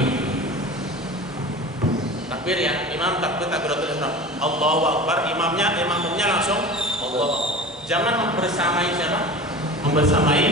Takbir ya, imam takbiratul ihram. Allahu akbar, imamnya langsung Allah. Jangan membersamai siapa? Membersamai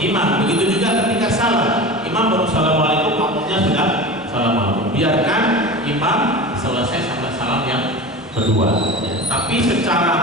imam. Begitu juga ketika salam. Imam baru assalamualaikum, makmumnya sudah assalamualaikum. Biarkan imam selesai sampai salam yang kedua. Ya. Tapi secara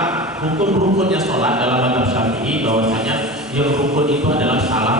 hukum rukunnya sholat dalam mazhab Syafi'i bahwasanya yang rukun itu adalah salam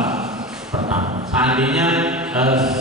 pertama. Seandainya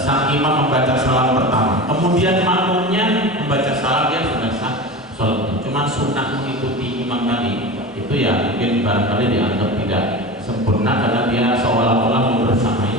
sang imam membaca salam pertama, kemudian makmumnya membaca salam, dia sudah sah sholatnya. Cuma sunnah mengikuti imam tadi itu ya mungkin barangkali dianggap tidak sempurna karena dia seolah-olah membersamai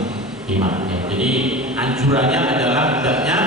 imam. Ya. Jadi anjurannya adalah hendaknya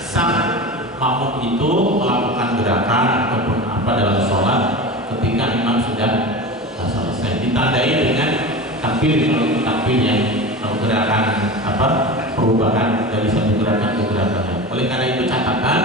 sang makmum itu melakukan gerakan ataupun apa dalam sholat ketika imam sudah selesai, ditandai dengan takbir yang gerakan apa perubahan dari satu gerakan ke gerakan lain. Oleh karena itu catatan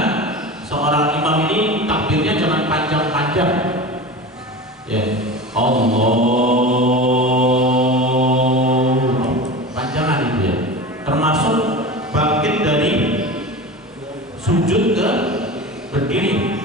seorang imam ini takbirnya jangan panjang-panjang. Ya, Allah panjangan itu ya. Termasuk bangkit dari sujud ke berdiri.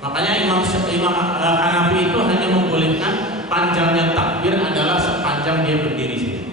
Makanya Imam Hanafi itu hanya membolehkan panjangnya takbir adalah sepanjang dia berdiri sendiri.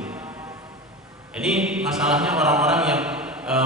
Ini masalahnya orang-orang yang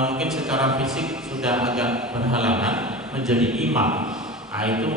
mungkin secara fisik sudah agak berhalangan menjadi imam. Nah, itu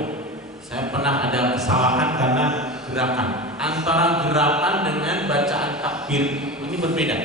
saya pernah ada kesalahan karena gerakan antara gerakan dengan bacaan takbir ini berbeda.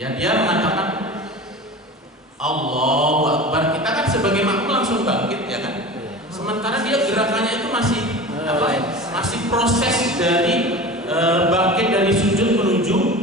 Ya, dia mengatakan Allahu Akbar, kita kan sebagai makmum langsung bangkit ya kan. Sementara dia gerakannya itu masih proses dari bangkit dari sujud menuju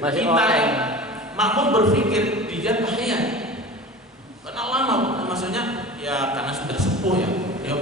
kita makmum berpikir dia tahiyat karena lama, maksudnya ya karena sudah sepuh ya, dia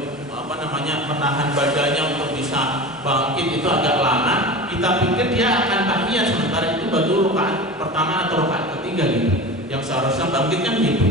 menahan badannya untuk bisa bangkit itu agak lama. Kita pikir dia akan tahiyat, sementara itu baru rakaat pertama atau rakaat ketiga gitu, yang seharusnya bangkit kan gitu.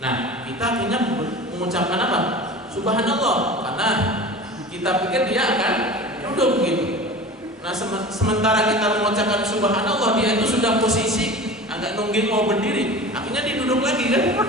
Nah, kita akhirnya mengucapkan apa? Subhanallah, karena kita pikir dia akan duduk gitu. Nah, sementara kita mengucapkan subhanallah, dia itu sudah posisi agak nungging mau berdiri, akhirnya dia duduk lagi kan.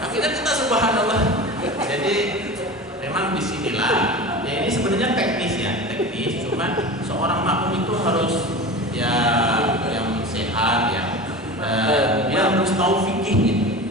Akhirnya kita subhanallah. Jadi memang disinilah ya, ini sebenarnya teknis, cuman seorang makmum itu harus ya yang sehat ya, dia harus tahu fikihnya.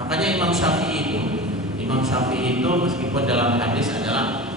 Makanya Imam Syafi'i itu meskipun dalam hadis adalah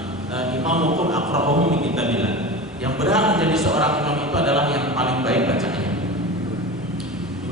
imam hukum aqra'uhum min kitabillah, yang berhak menjadi seorang imam itu adalah yang paling baik bacaannya.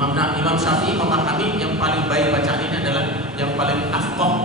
Imam Syafi'i memahami yang paling baik bacaan ini adalah yang paling afqah,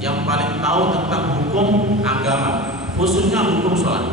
yang paling tahu tentang hukum agama, khususnya hukum sholat.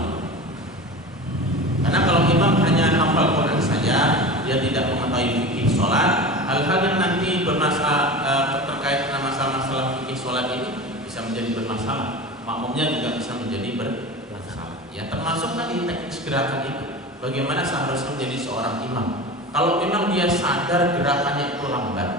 Karena kalau imam hanya hafal Quran saja, dia tidak mengetahui fikih sholat, hal-hal yang nanti bermasalah terkait dengan masalah-masalah fikih sholat ini bisa menjadi bermasalah. Makmumnya juga bisa menjadi bermasalah. Ya, termasuk tadi teknis gerakan itu. Bagaimana seharusnya menjadi seorang imam? Kalau memang dia sadar gerakannya itu lambat,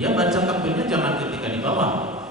dia baca takbirnya jangan ketika di bawah.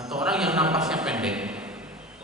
Atau orang yang napasnya pendek,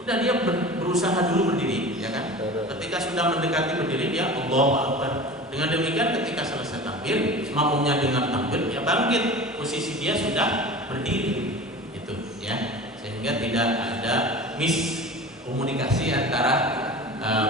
udah dia berusaha dulu berdiri, ya kan? Ketika sudah mendekati berdiri dia Allahu Akbar. Dengan demikian ketika selesai takbir, makmumnya dengar takbir, dia bangkit, posisi dia sudah berdiri, itu, ya. Sehingga tidak ada miskomunikasi antara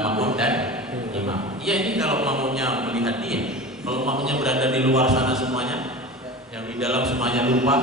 makmum dan imam. Iya, ini kalau makmumnya melihat dia. Kalau makmumnya berada di luar sana semuanya, yang di dalam semuanya lupa,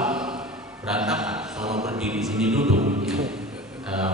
berantakan. Sono berdiri, sini duduk, ya.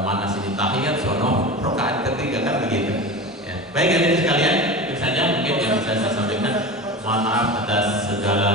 Mana sini tahiyat, sono rakaat ketiga, kan begitu. Ya. Baik hadirin sekalian, itu saja mungkin yang bisa saya sampaikan. Mohon maaf atas segala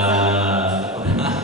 kekurangan.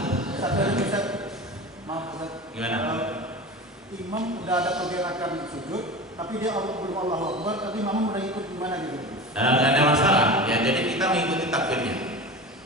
Allahu Akbar, tapi imam udah ikut gimana gitu? Nggak ada masalah. Ya, jadi kita mengikuti takbirnya.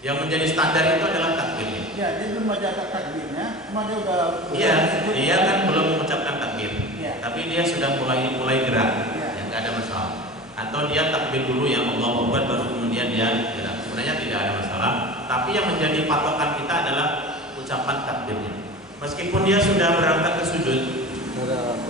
Yang menjadi standar itu adalah takbirnya. Ya, dia belum baca takbirnya, cuma dia udah. Iya, dia kan belum mengucapkan takbir. Ya. Tapi dia sudah mulai gerak. Ya. Ya, nggak ada masalah. Atau dia takbir dulu yang Allahu Akbar baru kemudian dia gerak. Sebenarnya tidak ada masalah. Tapi yang menjadi patokan kita adalah ucapan takbirnya. Meskipun dia sudah berangkat ke sujud,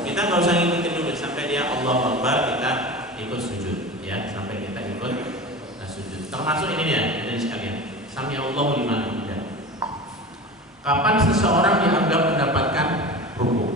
kita nggak usah ngikutin dulu sampai dia Allahu Akbar, kita ikut sujud, ya, sampai kita ikut sujud. Termasuk ini ya, ini sekalian. Sami Allahu liman hamidah. Kapan seseorang dianggap mendapatkan ruku?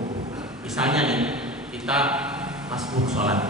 Misalnya nih, kita masbuk sholat,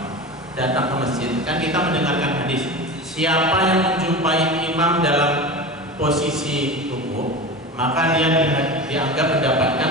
datang ke masjid, kan kita mendengarkan hadis. Siapa yang menjumpai imam dalam posisi ruku, maka dia dianggap mendapatkan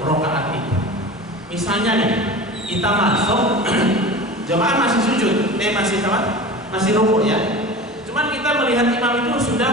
rakaat itu. Misalnya nih, kita masuk, jemaah masih sujud, masih ruku ya. Cuman kita melihat imam itu sudah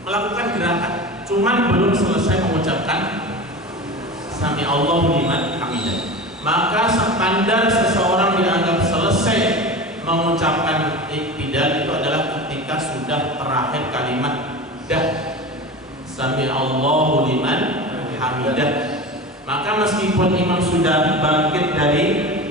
melakukan gerakan, cuman belum selesai mengucapkan Sami Allahu liman hamidah. Maka standar seseorang dianggap selesai mengucapkan iktidal itu adalah ketika sudah terakhir kalimat dah, Sami Allahu liman hamidah. Maka meskipun imam sudah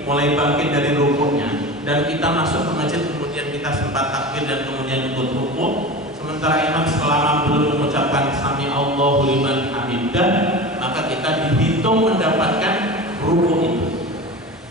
mulai bangkit dari rukuknya, dan kita masuk ke masjid kemudian kita sempat takbir dan kemudian ikut rukuk, sementara imam selama belum mengucapkan Sami Allahu liman hamidah, maka kita dihitung mendapatkan rukuk itu.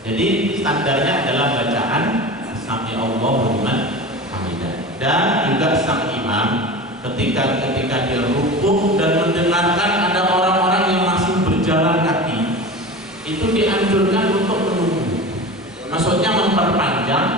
Jadi standarnya adalah bacaan Sami Allahu liman hamidah. Dan juga sang imam ketika dia rukuk dan mendengarkan ada orang-orang yang masih berjalan kaki, itu dianjurkan untuk menunggu. Maksudnya memperpanjang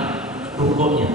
rukuknya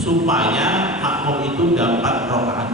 supaya makmum itu dapat rakaat.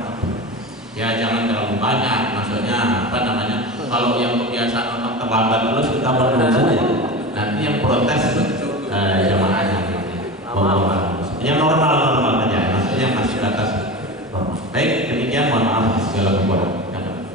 Ya, jangan terlalu banyak. Maksudnya kalau yang kebiasaan untuk terlambat terus kita menunggu, nanti yang protes jamaahnya. Yang normal aja, maksudnya masih atas normal. Baik, demikian, mohon maaf segala kekurangan.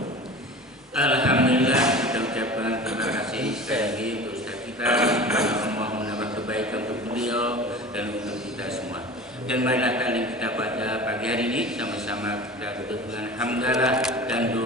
Alhamdulillah, kita ucapkan terima kasih sekali lagi untuk Ustaz kita. Allah menambah kebaikan untuk beliau dan untuk kita semua. Dan marilah kali kita pada pagi hari ini sama-sama kita duduk dengan hamdalah dan doa.